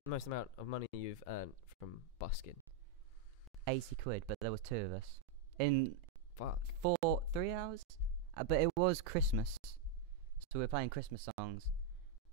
most amount of money you've earned from busking? 80 quid, but there was two of us. In 3 hours? But it was Christmas, so we were playing Christmas songs,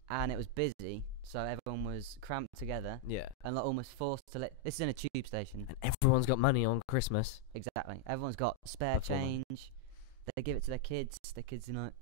and it was busy, so everyone was cramped together. Yeah. And like almost forced to this is in a tube station. And everyone's got money on Christmas. Exactly. Everyone's got spare change. They give it to their kids. Their kids are like,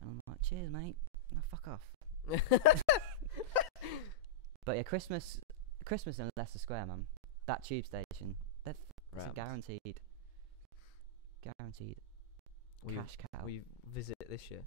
and I'm like, cheers, mate. No, fuck off. But yeah, Christmas in Leicester Square, man. That tube station. It's guaranteed. Cash cow. Will you visit this year?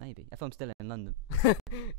Maybe. If I'm still in London.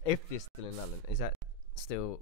If you're still in London. Is that still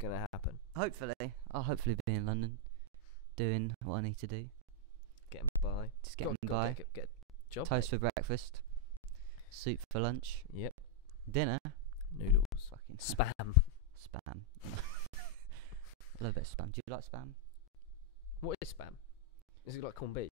going to happen? Hopefully. I'll hopefully be in London. Doing what I need to do. Getting by. Just getting by. Get a job. Toast for breakfast. Soup for lunch. Yep. Dinner. Noodles. Fucking Spam. Spam. love a bit of spam. Do you like spam? What is spam? Is it like corned beef?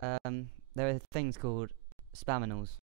There are things called spaminals,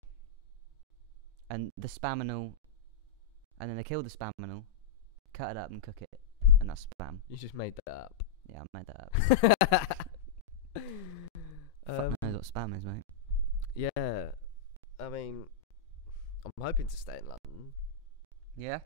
and the spaminal, and then they kill the spaminal, cut it up and cook it, and that's spam. You just made that up. Yeah, I made that up. Fuck knows what spam is, mate. Yeah, I mean, I'm hoping to stay in London. Yeah.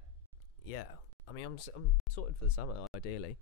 Yeah, I mean, I'm sorted for the summer, ideally.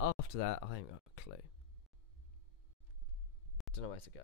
After that, I ain't got a clue. Don't know where to go.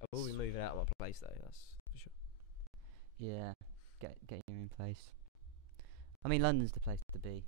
I will be moving out of my place though, that's for sure. Yeah, get your own place. I mean, London's the place to be.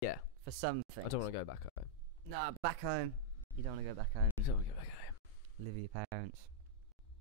Yeah, for some things. I don't want to go back home. Nah, back home. You don't want to go back home. I don't want to go back home. Live with your parents.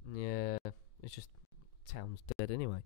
Yeah, it's just town's dead anyway.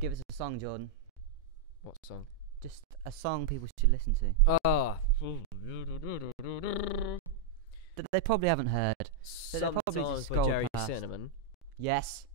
Give us a song, Jordan. What song? Just a song people should listen to. Oh. That they probably haven't heard. Sometimes by Jerry Cinnamon. Yes.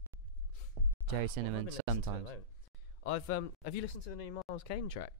Jerry Cinnamon. Sometimes. Have you listened to the new Miles Kane track?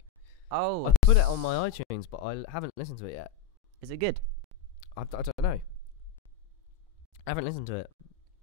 Oh, I've put it on my iTunes, but I haven't listened to it yet. Is it good? I don't know. I haven't listened to it.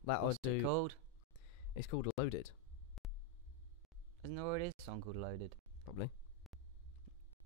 What's it called? It's called Loaded. Isn't there already a song called Loaded? Probably.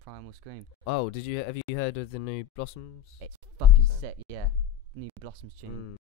Primal Scream. Oh, have you heard of the new Blossoms? It's fucking sick, yeah. New Blossoms tune.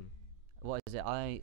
What is it? I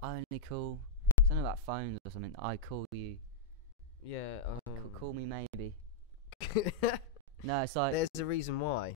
only call something about phones or something. I call you. Yeah. Call me maybe. No, it's like there's a reason why.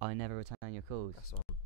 I never return your calls. That's the one.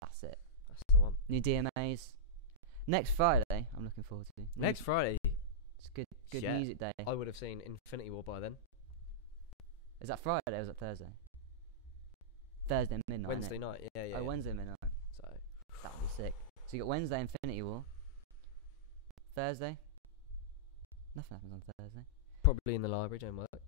That's it. That's the one. New DMAs. Next Friday, I'm looking forward to. Next Friday. It's good music day. I would have seen Infinity War by then. Is that Friday or is that Thursday? Thursday midnight. Wednesday night, yeah. Oh, Wednesday midnight. So that would be sick. So you got Wednesday Infinity War. Thursday. Nothing happens on Thursday. Probably in the library doing work.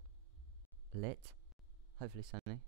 Lit. Hopefully sunny.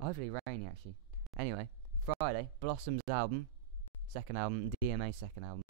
Hopefully rainy actually. Anyway, Friday, Blossom's album, second album, DMA second album.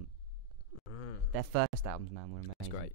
Their first albums, man, were amazing. That's great.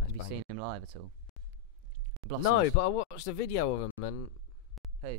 Have you seen them live at all? Blossoms. No, but I watched a video of them and who?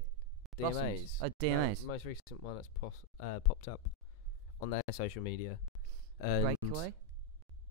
DMAs. Oh, DMAs. No, most recent one that's popped up on their social media. Breakaway?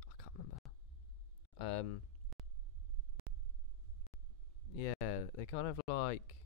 I can't remember. Yeah, they kind of like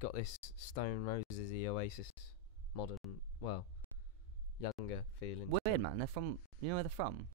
got this Stone Roses-y Oasis modern, well, younger feeling. Weird, man. They're from, you know where they're from?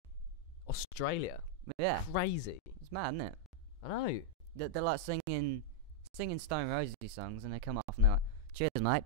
Australia. Yeah. Crazy. It's mad, isn't it? I know. They're like singing Stone Roses songs, and they come off and they're like, "Cheers, mate.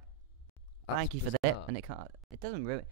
Thank you for that." And it doesn't ruin.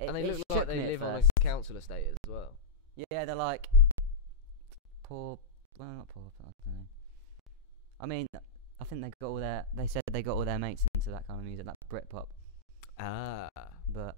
And they look like they live on a council estate as well. Yeah, they're like poor. Well, not poor. But I don't know. I mean, I think they said they got all their mates into that kind of music, that Britpop. But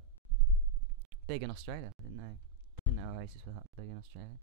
big in Australia. Didn't know Oasis were that big in Australia.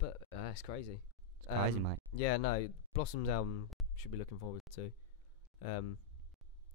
But it's crazy. It's crazy, mate. Yeah, no. Blossom's album should be looking forward to.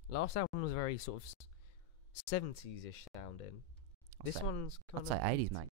Last album was very sort of 70s-ish sounding. This one's kind of... I'd say 80s, mate.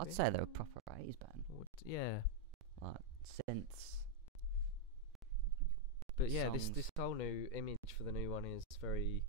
I'd say they're a proper 80s band. Yeah. Like synths. But yeah, this whole new image for the new one is very,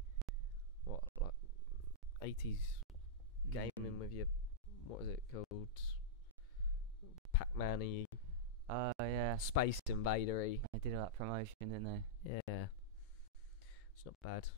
like 80s gaming with your, what is it called? Pac-Man-y. Yeah. Space Invader-y. They did all that promotion, didn't they? Yeah. It's not bad.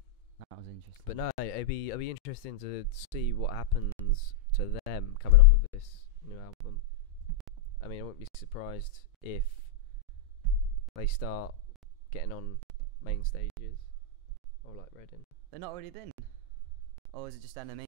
That was interesting. But no, it'd be interesting to see what happens to them coming off of this new album. I mean, I wouldn't be surprised if they start getting on main stages, or like Reading. They've not already been, or is it just enemy?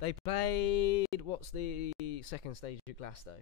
They played. What's the second stage of Glasgow?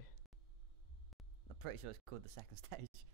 I'm pretty sure it's called the second stage.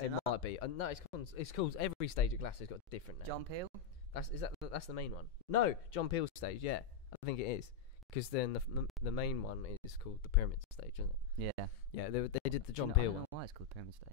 It might be. No, it's called. Every stage of Glasgow's got a different name. John Peel. That's the main one. No, John Peel stage. Yeah, I think it is. Because then the main one is called the Pyramid stage, isn't it? Yeah. Yeah, they did the John I Peel don't one. know why it's called Pyramid stage.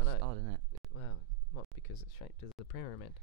I know. It's odd, isn't it? Well, might be because it's shaped as a pyramid.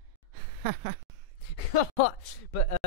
But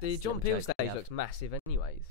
the John Peel stage looks massive, anyways.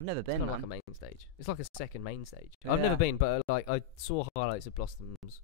I've never It's been, kind of man. like a main stage. It's like a second main stage. Yeah. I've never been, but like I saw highlights of Blossom's.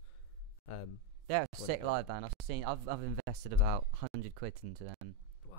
They're a When sick you- live band. I've invested about 100 quid into them, Wow.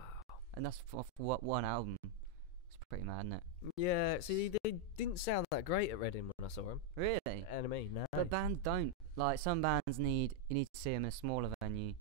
and that's for what one album. It's pretty mad, isn't it? Yeah. See, they didn't sound that great at Reading when I saw them. Really? Enemy, no. But bands don't. Like, some bands you need to see them in a smaller venue.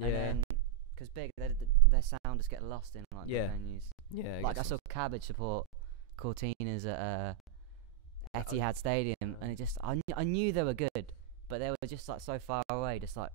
And Yeah. then, because their sound just get lost in like Yeah. big venues. Yeah. Like, I guess saw Cabbage support Cortinas at Etihad Stadium, and it just I knew they were good, but they were just like so far away, just like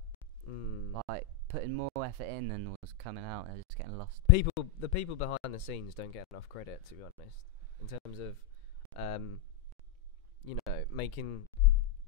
putting more effort in than was coming out. They're just getting lost. the people behind the scenes don't get enough credit, to be honest, in terms of making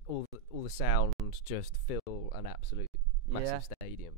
all the sound just fill an absolute massive stadium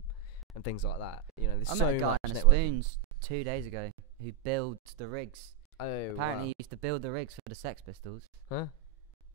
and things like that. You know, there's I so met a guy much in the networking. Spoons 2 days ago who builds the rigs. Oh, Apparently, wow. he used to build the rigs for the Sex Pistols, Huh?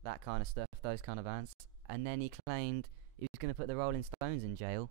that kind of stuff, those kind of bands. And then he claimed he was going to put the Rolling Stones in jail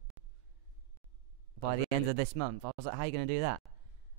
by the end really? of this month. I was like, how are you going to do that?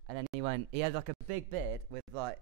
And then he had like a big beard with like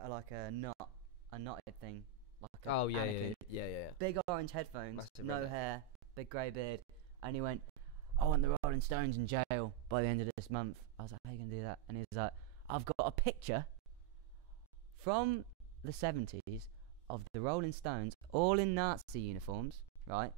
a knotted thing. Like a Oh yeah, Anakin. yeah. Big orange headphones, Massive no redneck. hair, big grey beard. And he went, I want the Rolling Stones in jail by the end of this month. I was like, how are you going to do that? And he was like, I've got a picture from the 70s of the Rolling Stones, all in Nazi uniforms, right?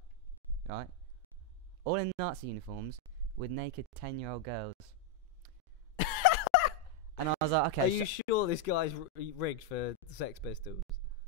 All in Nazi uniforms with naked 10-year-old girls. And I was like, okay. Are you sure this guy's rigged for the Sex Pistols?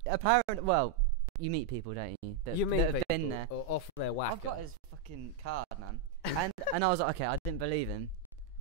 Apparently, well, you meet people, don't you? That have been there. Or off their whacker. I've got his fucking card, man. and I was like, okay, I didn't believe him.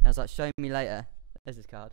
I was like, show me later. There's his card.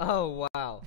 Oh wow.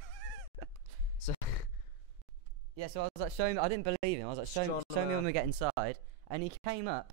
Yeah, so I was like, show me. I didn't believe him. I was like, show me when we get inside. And he came up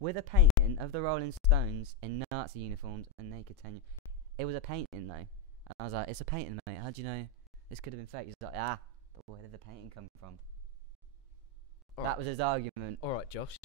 with a painting of the Rolling Stones in Nazi uniforms and naked 10. It was a painting though. And I was like, it's a painting, mate. How do you know this could have been fake? He's like, but where did the painting come from? That was his argument. All right, Josh.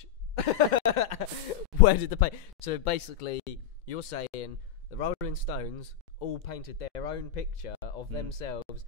Where did the paint? So basically, you're saying the Rolling Stones all painted their own picture of themselves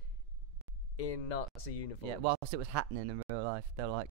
in Nazi uniforms. Yeah, whilst it was happening in real life, they're like,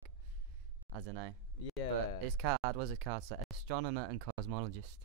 I don't know. Yeah. But his card said astronomer and cosmologist.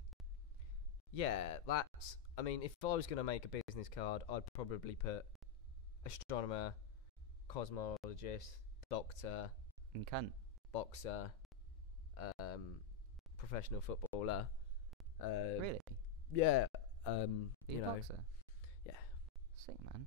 Yeah, that's. I mean, if I was going to make a business card, I'd probably put astronomer, cosmologist, doctor, And cunt. boxer, professional footballer. Really? Yeah. You know. boxer? Yeah. Sick, man.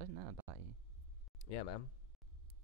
I don't know about you. Yeah, man.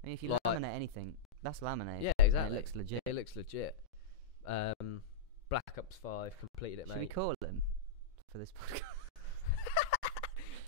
I mean, if you Like- laminate anything, that's laminate. Yeah, and exactly. it looks legit. It looks legit. Black Ops 5 completed it, Should we mate. call him for this podcast?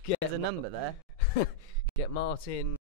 Get There's a Ma- number there. Get Martin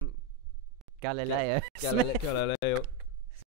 Galileo. Galileo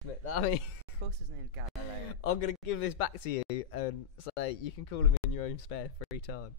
Smith. I mean, Of course his name's Galileo. I'm gonna give this back to you and say you can call him in your own spare free time.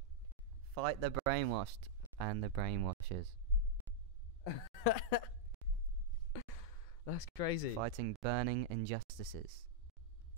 Fight the brainwashed and the brainwashers. That's crazy. Fighting burning injustices.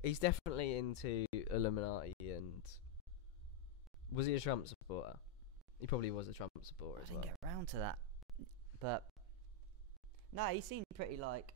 He's definitely into Illuminati and was he a Trump supporter? He probably was a Trump supporter I as didn't well. get round to that. But no, he seemed pretty like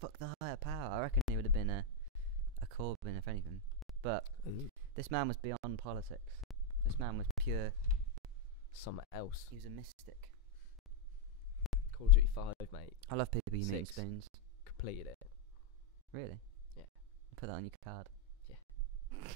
fuck the higher power. I reckon he would have been a Corbyn if anything. But Ooh. this man was beyond politics. This man was pure. Something else. He was a mystic. Call of Duty 5, mate. I love people you meet in 6. spoons. Completed it. Really? Yeah. Put that on your card. Yeah.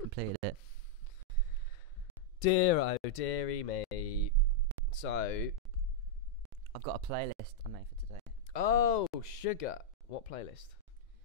Completed it. Dear oh dearie me. So I've got a playlist I made for today. oh sugar. What playlist?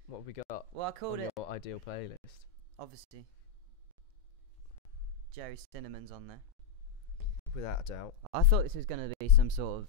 What have we got? Well, I called on it, your ideal playlist? obviously, Jerry Cinnamon's on there. Without a doubt. I thought this was going to be some sort of,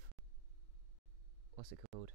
what's it called?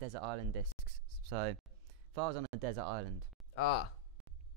Desert Island discs. So, if I was on a desert island, Ah.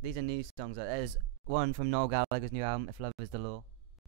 these are new songs. There's one from Noel Gallagher's new album, If Love Is the Law.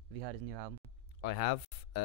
Have you heard his new album? I have. Who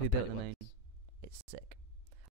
I've Built heard the it Moon? once. It's sick.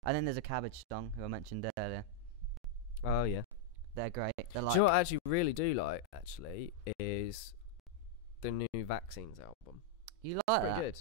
And then there's a Cabbage song, who I mentioned earlier. Oh yeah. They're great. They're Do like, you know what I actually really do like? Actually, is the new Vaccines album. you like Pretty that? good.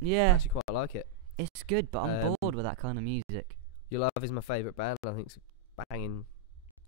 I Yeah, actually quite like it. it's good, but I'm bored with that kind of music. Your Love is my favourite band. I think it's a banging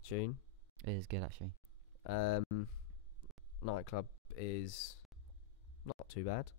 tune. It is good actually. Nightclub is not too bad.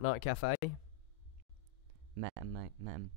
Night Cafe. Met 'em, mate. Met 'em.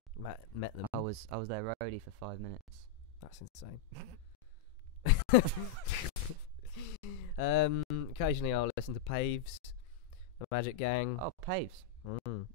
Met them. I was their roadie for 5 minutes. That's insane. Occasionally I'll listen to Paves, the Magic Gang. Oh, Paves.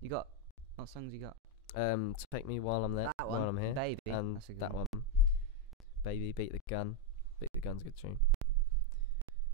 You got what songs you got? Take Me While I'm There. That one, While I'm Here. Baby. And That's a good that one. Baby, Beat the Gun. Beat the Gun's a good tune.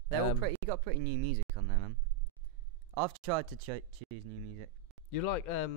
They're all pretty. You got pretty new music on there, man. I've tried to choose new music. You like a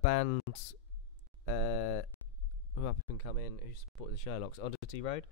band who up and come in who supported the Sherlocks, Oddity Road?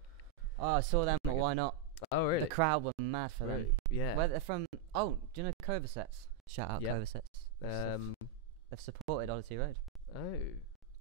Oh, I saw them, but Pretty why not? Oh really? The crowd were mad for them. Really? Yeah. Where they're from? Oh, do you know Coversets? Shout out Yeah. Coversets. They've supported Oddity Road. Oh.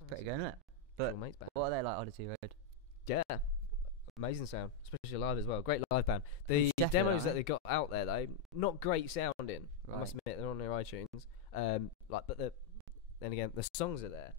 Pretty good, isn't it? But Cool mates band. what are they like, Oddity Road? Yeah. Amazing sound, especially live as well. Great live band. The Definitely demos that right. they got out there though, not great sounding. I Right. must admit, they're on their iTunes. But then again, the songs are there.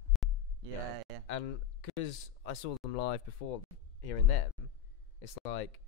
Yeah, yeah. And because I saw them live before hearing them, it's like,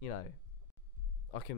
you know, I can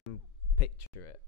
picture it,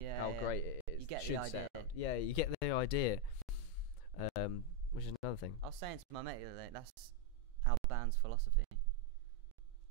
Yeah. how yeah. great it is. You get the should idea. sound. Yeah, you get the idea. Which is another thing. I was saying to my mate the other day, that's our band's philosophy.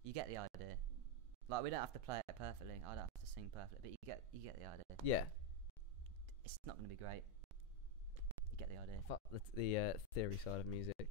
You get the idea. Like, we don't have to play it perfectly. I don't have to sing perfectly, but you get the idea. Yeah. It's not going to be great. You get the idea. Fuck the theory side of music,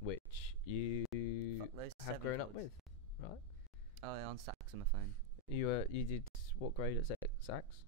which you Fuck those have grown up seven with, right? Oh, yeah, on saxophone. You did what grade at sax?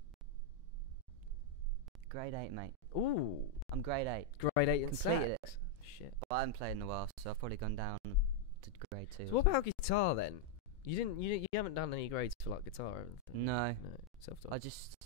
Grade 8, mate. Ooh, I'm grade 8. grade 8 in Completed sax. Shit. But I haven't played in a while, so I've probably gone down to grade 2. So what about guitar then? You haven't done any grades for like guitar or anything? No. No, self-taught. I just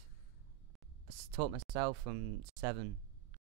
taught myself from 7.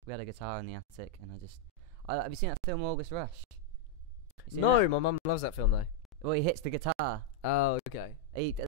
We had a guitar in the attic, and have you seen that film August Rush? You seen No, that? my mum loves that film though. Well, he hits the guitar. Oh, okay.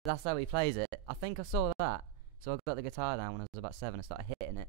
That's how he plays it. I think I saw that. So I got the guitar down when I was about 7 and started hitting it.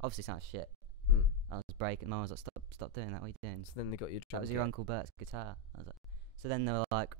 Obviously sounds shit. Mm. I was breaking. Mum was like, stop doing that. What are you doing? So then they got you. That was your Uncle Bert's guitar. I was like, so then they were like,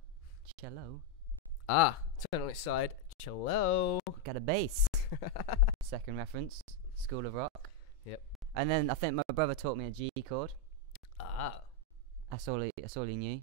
cello. Turn on its side. Cello. Got a bass. Second reference. School of Rock. Yep. And then I think my brother taught me a G chord. That's That's all he knew.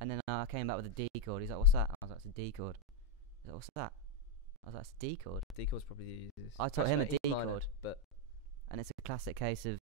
And then I came back with a D chord. He's like, what's that? I was like, it's a D chord. He's like, what's that? I was like, it's a D chord. D chord's probably the easiest. I taught him a Actually, D E minor, chord. but And it's a classic case of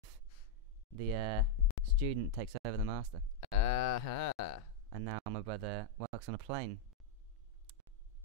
the student takes over the master. And now my brother works on a plane.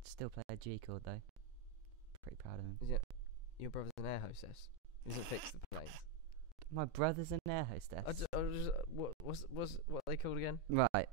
Still play a G chord though. Pretty proud of him. Is it your brother's an air hostess? He doesn't fix the planes. My brother's an air hostess. What's what are they called again? Right.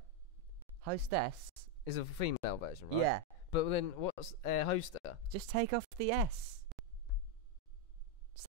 Hostess. Is a female version, right? Yeah. But then what's air hoster? Just take off the S.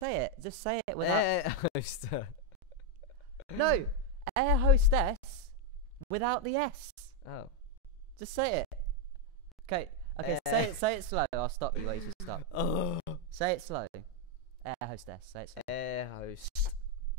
Say it. Just say it without. Air hoster. No. Air hostess without the S. Oh. Just say it. Okay. Okay. Say it slow. I'll stop you where you should stop. Oh. Say it slow. Air hostess. Say it slow. Air host.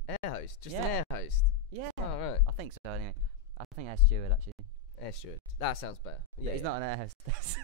Air host. Just an Yeah. air host. Yeah. Oh right. I think so. Anyway. I think air steward actually. Air steward. That sounds better. Yeah. He's not an air hostess.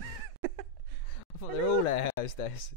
I thought they're all air hostess.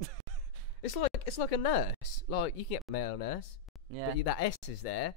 It's like a nurse. Like you can get male nurse, Yeah. but that S is there,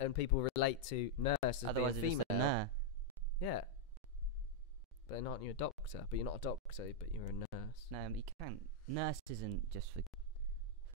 and people relate to nurse as Otherwise, being it's female. just a Yeah. But not you're a doctor, but you're not a doctor, but you're a nurse. No, you can't. Nurse isn't just for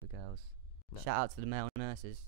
girls. No. Shout out to the male nurses.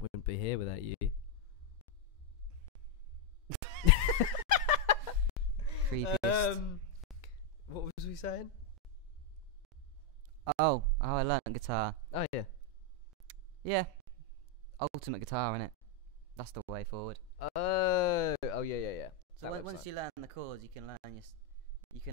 Wouldn't be here without you. Creepiest. What was we saying? Oh, how I learnt guitar. Oh yeah. Yeah. Ultimate guitar, innit? That's the way forward. Oh yeah. So That once website. you learn the chords, you can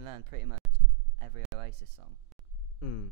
learn pretty much every Oasis song. Mm.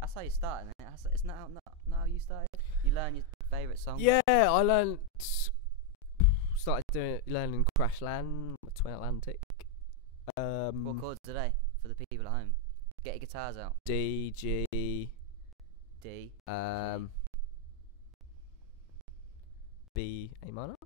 That's how you start, isn't it? Isn't that not how you started? You learn your favourite song. Yeah, I started learning Crash Land, Twin Atlantic. What chords are they for the people at home? Get your guitars out. D, G, D. B A minor.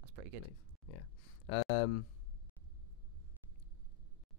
That's pretty good. Yeah.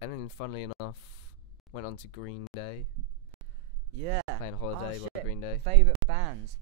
And then funnily enough, went on to Green Day. Yeah. Playing Holiday by Green Day. Favorite bands.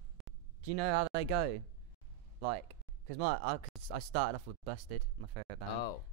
Do you know how they go? Like, because I started off with Busted, my favorite band. Oh.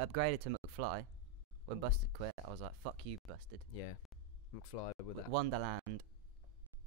Upgraded to McFly. When Busted quit, I was like, "Fuck you, Busted." Yeah. McFly with that. Wonderland.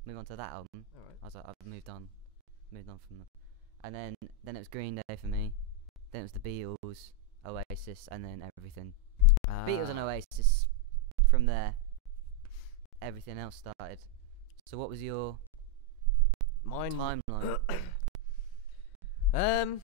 Move on to that album. Alright. I was like, I've moved on from them. And then it was Green Day for me. Then it was the Beatles, Oasis, and then everything. Beatles and Oasis. From there, everything else started. So what was your timeline? It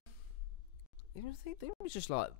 was just like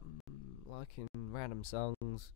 liking random songs.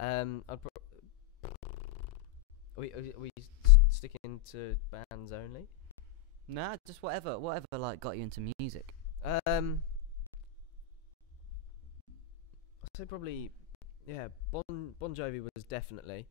Are we sticking to bands only? Nah, just whatever like got you into music. I'd say probably, yeah, Bon Jovi was definitely.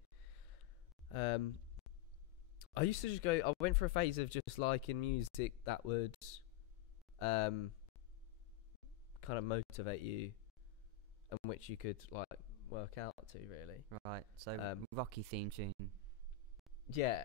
I used to just go. I went for a phase of just liking music that would, kind of motivate you, and which you could like work out to really. Right. So Rocky theme tune. Yeah.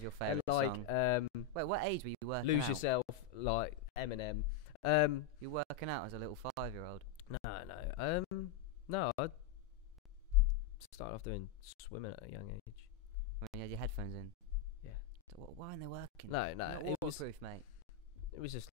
Your favourite song. Wait, what age were you working Lose out? Yourself, like Eminem. You working out as a little 5-year-old? No. I started off doing swimming at a young age. When you had your headphones in? Yeah. So why aren't they working? No. Not It was waterproof, mate. It was just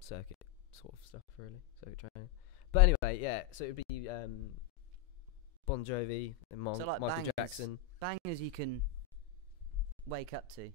circuit sort of stuff really, circuit training. But anyway, yeah. So it'd be Bon Jovi and So like Michael Jackson. Bangers you can wake up to.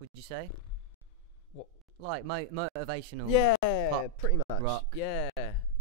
Would you say? What? Like motivational. Yeah, pop, pretty much. rock. Yeah.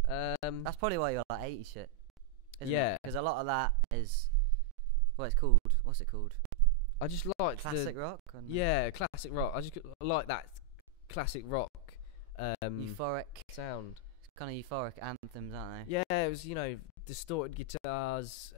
That's probably why you're like 80 shit. Yeah. Because a lot of that is. What's it called? I just like classic rock. Yeah, classic rock. I just like that classic rock. Euphoric sound. It's kind of euphoric anthems, aren't they? Yeah, it was distorted guitars.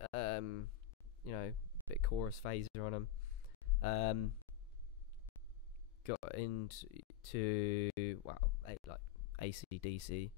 Bit chorus phaser on them. Got into like AC/DC.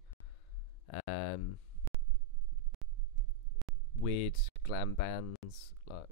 Weird glam bands like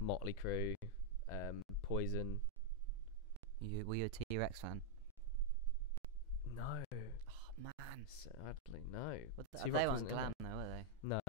Motley Crue, Poison. Were you a T-Rex fan? No. Oh man, sadly no. They weren't glam though, were they? No.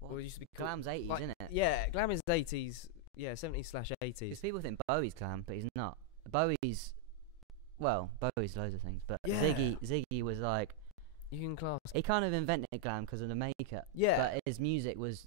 What? Well, it used to be Glam's 80s, like, isn't it? Yeah, glam is 80s. Yeah, 70s/80s. Because people think Bowie's glam, but he's not. Bowie's loads of things, but Yeah. Ziggy was like. You can class. He kind of invented glam because of the makeup. Yeah. But his music was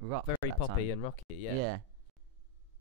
rock. Very at that poppy time. and rocky. Yeah. Yeah.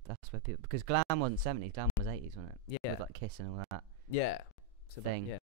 That's where people, because glam wasn't 70s, glam was 80s, wasn't it? Yeah. With like Kiss and all that Yeah. So thing. Yeah.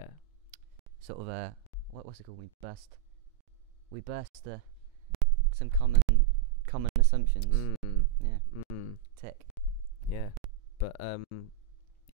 Sort of what's it called? We burst some common assumptions. Yeah. Tick. Yeah. But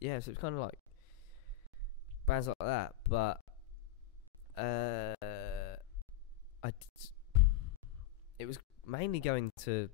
yeah. So it's kind of like bands like that, but it was mainly going to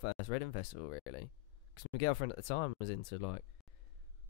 First Reading Festival really, because my girlfriend at the time was into like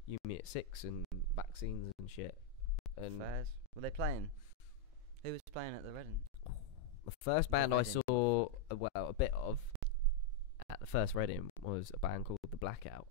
You Me at 6 and Vaccines and shit. And Fairs. Were they playing? Who was playing at the Reading? the first band I Reading. saw a bit of at the first Reading was a band called The Blackout.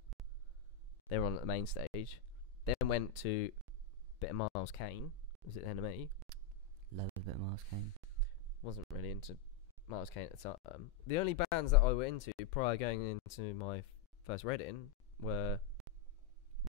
They were on at the main stage. Then went to a bit of Miles Kane. Was it Enemy? Love a bit of Miles Kane. Wasn't really into Miles Kane at the time. The only bands that I were into prior going into my first Reading were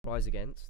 Rise Against.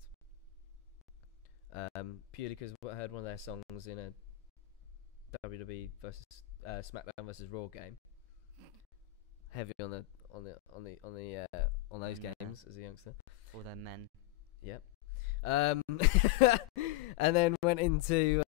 Purely because I heard one of their songs in a WWE versus SmackDown versus Raw game. Heavy on those games as a youngster. All their men. Yep. And then went into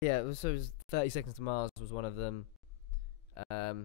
it was 30 Seconds to Mars was one of them. It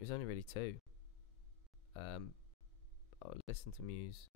was only really two. I would listen to Muse.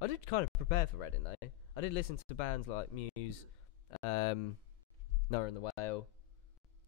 I did kind of prepare for Reading though. I did listen to bands like Muse, Noah and the Whale,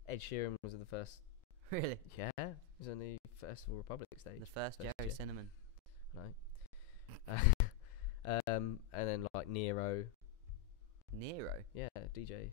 Ed Sheeran was at the first. Really? Yeah, he was on the Festival Republic stage. The first Jerry year. Cinnamon. No. And then like Nero. Nero? Yeah, DJ.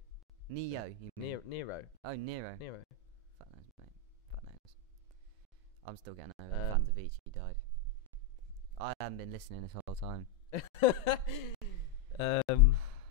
Neo, you mean? Nero. Oh, Nero. Nero. Fat knows, mate. Fat knows. I'm still getting over the fact Avicii died. I haven't been listening this whole time.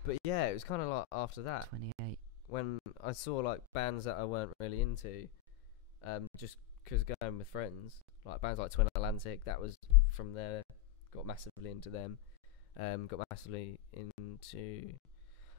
But yeah, it was kind of like after that 28. when I saw like bands that I weren't really into, just 'cause going with friends, like bands like Twin Atlantic, that was from there. Got massively into them. Got massively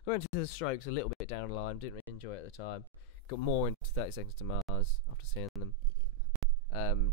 got into the Strokes a little bit down the line. Didn't really enjoy it at the time. Got more into 30 Seconds to Mars after seeing them.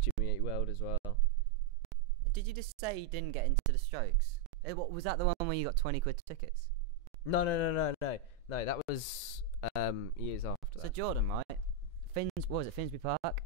Jimmy Eat World as well. Did you just say you didn't get into the Strokes? What was that, the one where you got 20 quid tickets? No. That was years after So that. Jordan, right? What was it, Finsbury Park?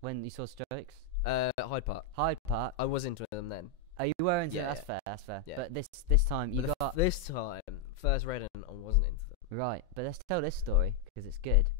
When you saw Strokes? Hyde Park. Hyde Park. I was into them then. Oh, you were into Yeah, it? That's fair. Yeah. But this time you got... This time, first Redden, I wasn't into them. Right, but let's tell this story, because it's good.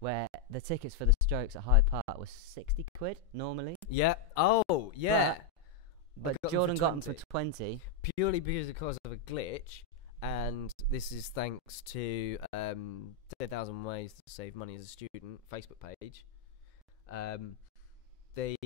Where the tickets for the Strokes at Hyde Park was 60 quid, normally. Yeah. Oh, yeah. But Jordan got them for 20. Purely because of a glitch, and this is thanks to 10,000 Ways to Save Money as a Student Facebook page. They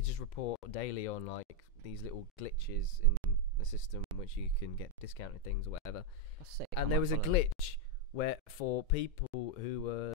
just report daily on like these little glitches in the system which you can get discounted things or whatever. That's sick. And there was a glitch where for people who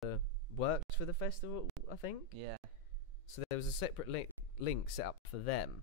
worked for the festival, I think. Yeah. So there was a separate link set up for them,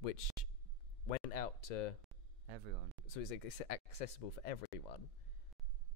which went out to everyone. So it's accessible for everyone,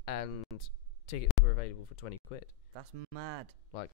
and tickets were available for 20 quid. That's mad. Like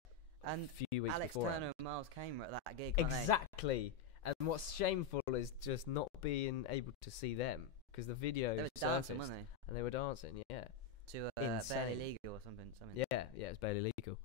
and a few weeks Alex before. Turner and Miles came at that gig. Exactly. And what's shameful is just not being able to see them, because the video they were dancing, weren't they? And they were dancing, yeah. To Barely Legal or something. Yeah, it's Barely Legal.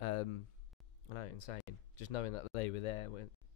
I know, insane. Just knowing that they were there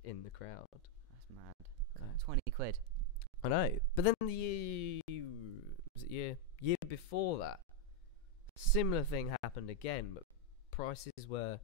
in the crowd. That's mad. 20 quid. I know. But then the year before that, similar thing happened again, but prices were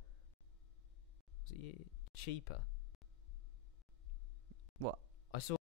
cheaper. What? I saw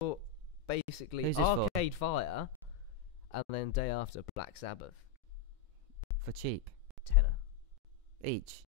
basically Who's this Arcade Fire, and then day after Black Sabbath for cheap. tenner Each.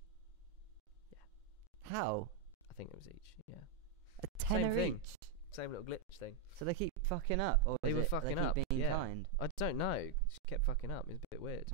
Yeah. How? I think it was each. Yeah. A tenner thing. each. Same little glitch thing. So they keep fucking up, or They is were it fucking they keep up, being yeah. kind? I don't know. She kept fucking up. It's a bit weird.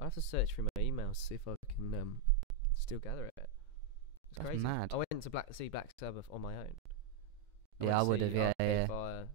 I'll have to search through my emails to see if I can still gather it. It's That's crazy. mad. I went to see Black Sabbath on my own. Yeah, I would have. Yeah, Arcade yeah. Fire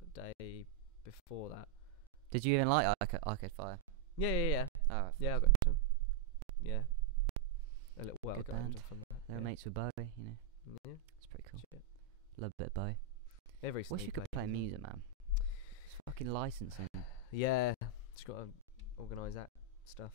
the day before that. Did you even like Arcade Fire? Yeah. Alright. Yeah, I got into them. Yeah. A little while Good ago. band. From that. They were yeah. mates with Bowie, you know. Yeah. It's pretty cool. Shit. Love a bit of Bowie. They've recently Wish you could played play as well. music, man. It's fucking licensing. Yeah. Just got to organise that stuff.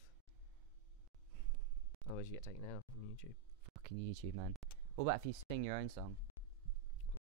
Otherwise you get taken out on YouTube. Fucking YouTube, man. What about if you sing your own song?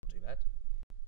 Not too bad.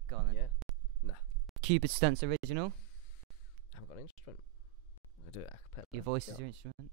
Go on then. Yeah. Cupid Stunts original. I haven't got an instrument. I do it a cappella. Your voice is your instrument.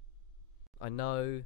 I know.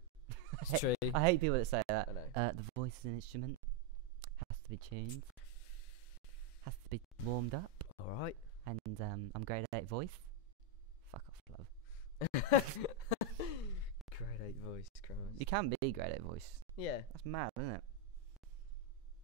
It's true. I hate people that say that. I know. The voice is an instrument. Has to be tuned. Has to be warmed up. Alright. And I'm grade 8 voice. Fuck off, love. Grade 8 voice, Christ. You can be grade 8 voice. Yeah. That's mad, isn't it?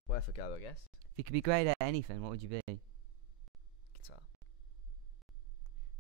Worth a go, I guess. If you could be grade 8 anything, what would you be? Guitar.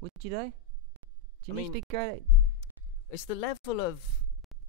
Would you though? Do you I need mean, to be grade 8? It's the level of...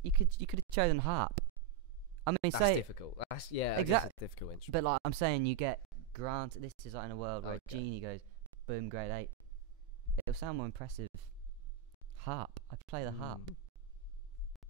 You could have chosen harp. I mean, That's say difficult. That's, yeah, Exact- I guess it's a difficult instrument. But like I'm saying, you get granted. This is like in a world where Okay. a genie goes, boom, grade 8. It'll sound more impressive. Harp. I'd play the harp.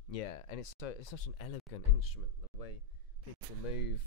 Yeah, and it's such an elegant instrument. The way people move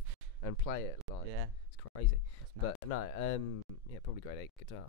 and play it, like Yeah, it's crazy. that's mad. But no, yeah, probably grade 8 guitar.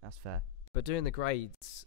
That's fair. But doing the grades,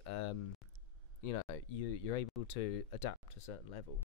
you know, you're able to adapt to a certain level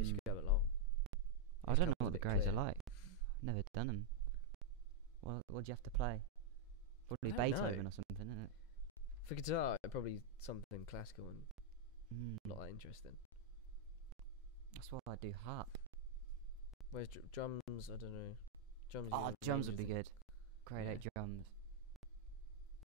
as you go along. I It don't know comes a what the bit grades clear. are like. I've never done them. What do you have to play? Probably I don't know. Beethoven or something, isn't it? For guitar, probably something classical and Mm. not that interesting. That's why I do harp. Where's drums? I don't know. Drums. Oh, you drums would mainly be think- good. Grade Yeah. 8 drums.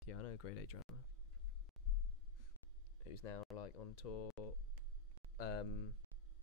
Yeah, I know a grade 8 drummer who's now like on tour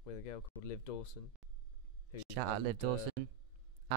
with a girl called Liv Dawson. Who's Shout out Liv Dawson.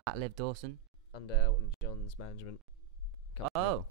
At Liv Dawson. under Elton John's management company. Oh,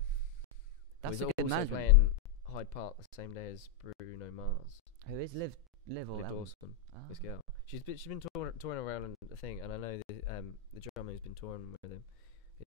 that's was a good also management. playing Hyde Park the same day as Bruno Mars. Who is Liv? Liv or Liv Elton? Dawson, Ah. this girl. She's been touring around the thing, and I know the drummer who's been touring with him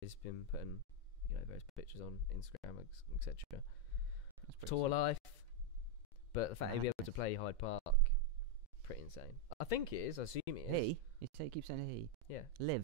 has been putting various pictures on Instagram, etc. That's pretty Tour sick. life, but the fact he'd be able to Madness. play Hyde Park, pretty insane. I think it is. I assume it is. He? You keep saying he. Yeah. Liv.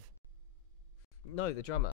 No, the drummer.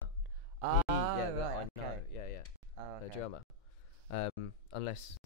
Ah, yeah, right. I know. Okay. Yeah. Oh, The okay. drummer. Unless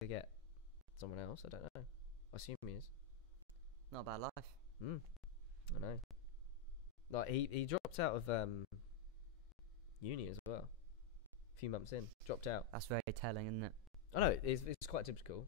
they get someone else, I don't know. I assume he is. Not a bad life. I know. Like he dropped out of uni as well. A few months in, dropped out. That's very telling, isn't it? I know it's quite typical,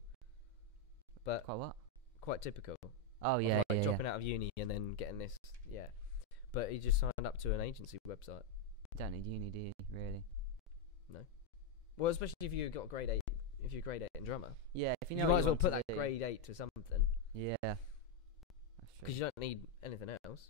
but Quite what? quite typical. Oh of, yeah, like, yeah, dropping out of uni and then getting this. Yeah, but he just signed up to an agency website. You don't need uni, do you? Really? Well, especially if you got grade 8. If you're grade 8 in drummer, Yeah. If you you know, might what as well want put to that do. grade 8 to something, Yeah. That's true. because you don't need anything else.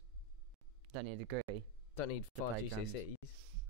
Don't need a degree. Don't need To 5 play drums. GCSEs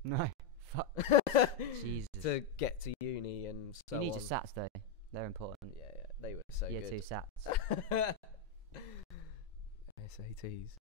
No. Fuck. Jesus. to get to uni and so you need on. your sats though. They're important. Yeah, they were so Year good. 2 sats. SATs.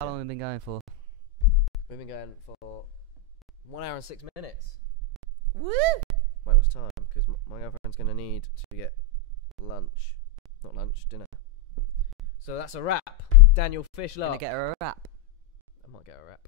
How long have we been going for? We've been going for 1 hour and 6 minutes. Woo! Wait, what's time? Because my girlfriend's going to need to get lunch. Not lunch, dinner. So that's a wrap. Daniel Gonna Fishlock. get her a wrap. I might get a wrap.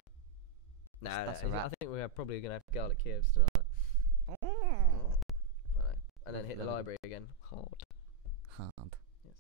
Nah, That's a wrap. I think we're probably going to have garlic Kievs tonight. I know. And then That's hit the lovely. library again. Hard. Yes.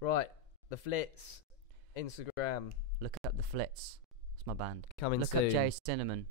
Right. The Flits. Instagram. Look up the Flits. It's my band. Coming Look soon. up Jay Cinnamon.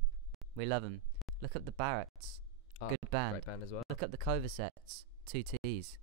We love him. Look up the Barretts. Oh, Good band. Great band as well. Look up the Covasets. 2 T's.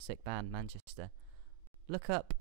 Sick band, Manchester. Look up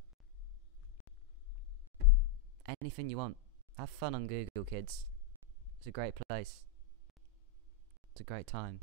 anything you want. Have fun on Google, kids. It's a great place. It's a great time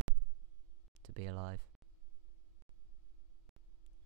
to be alive.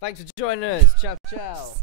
Thanks for joining us. Ciao, ciao.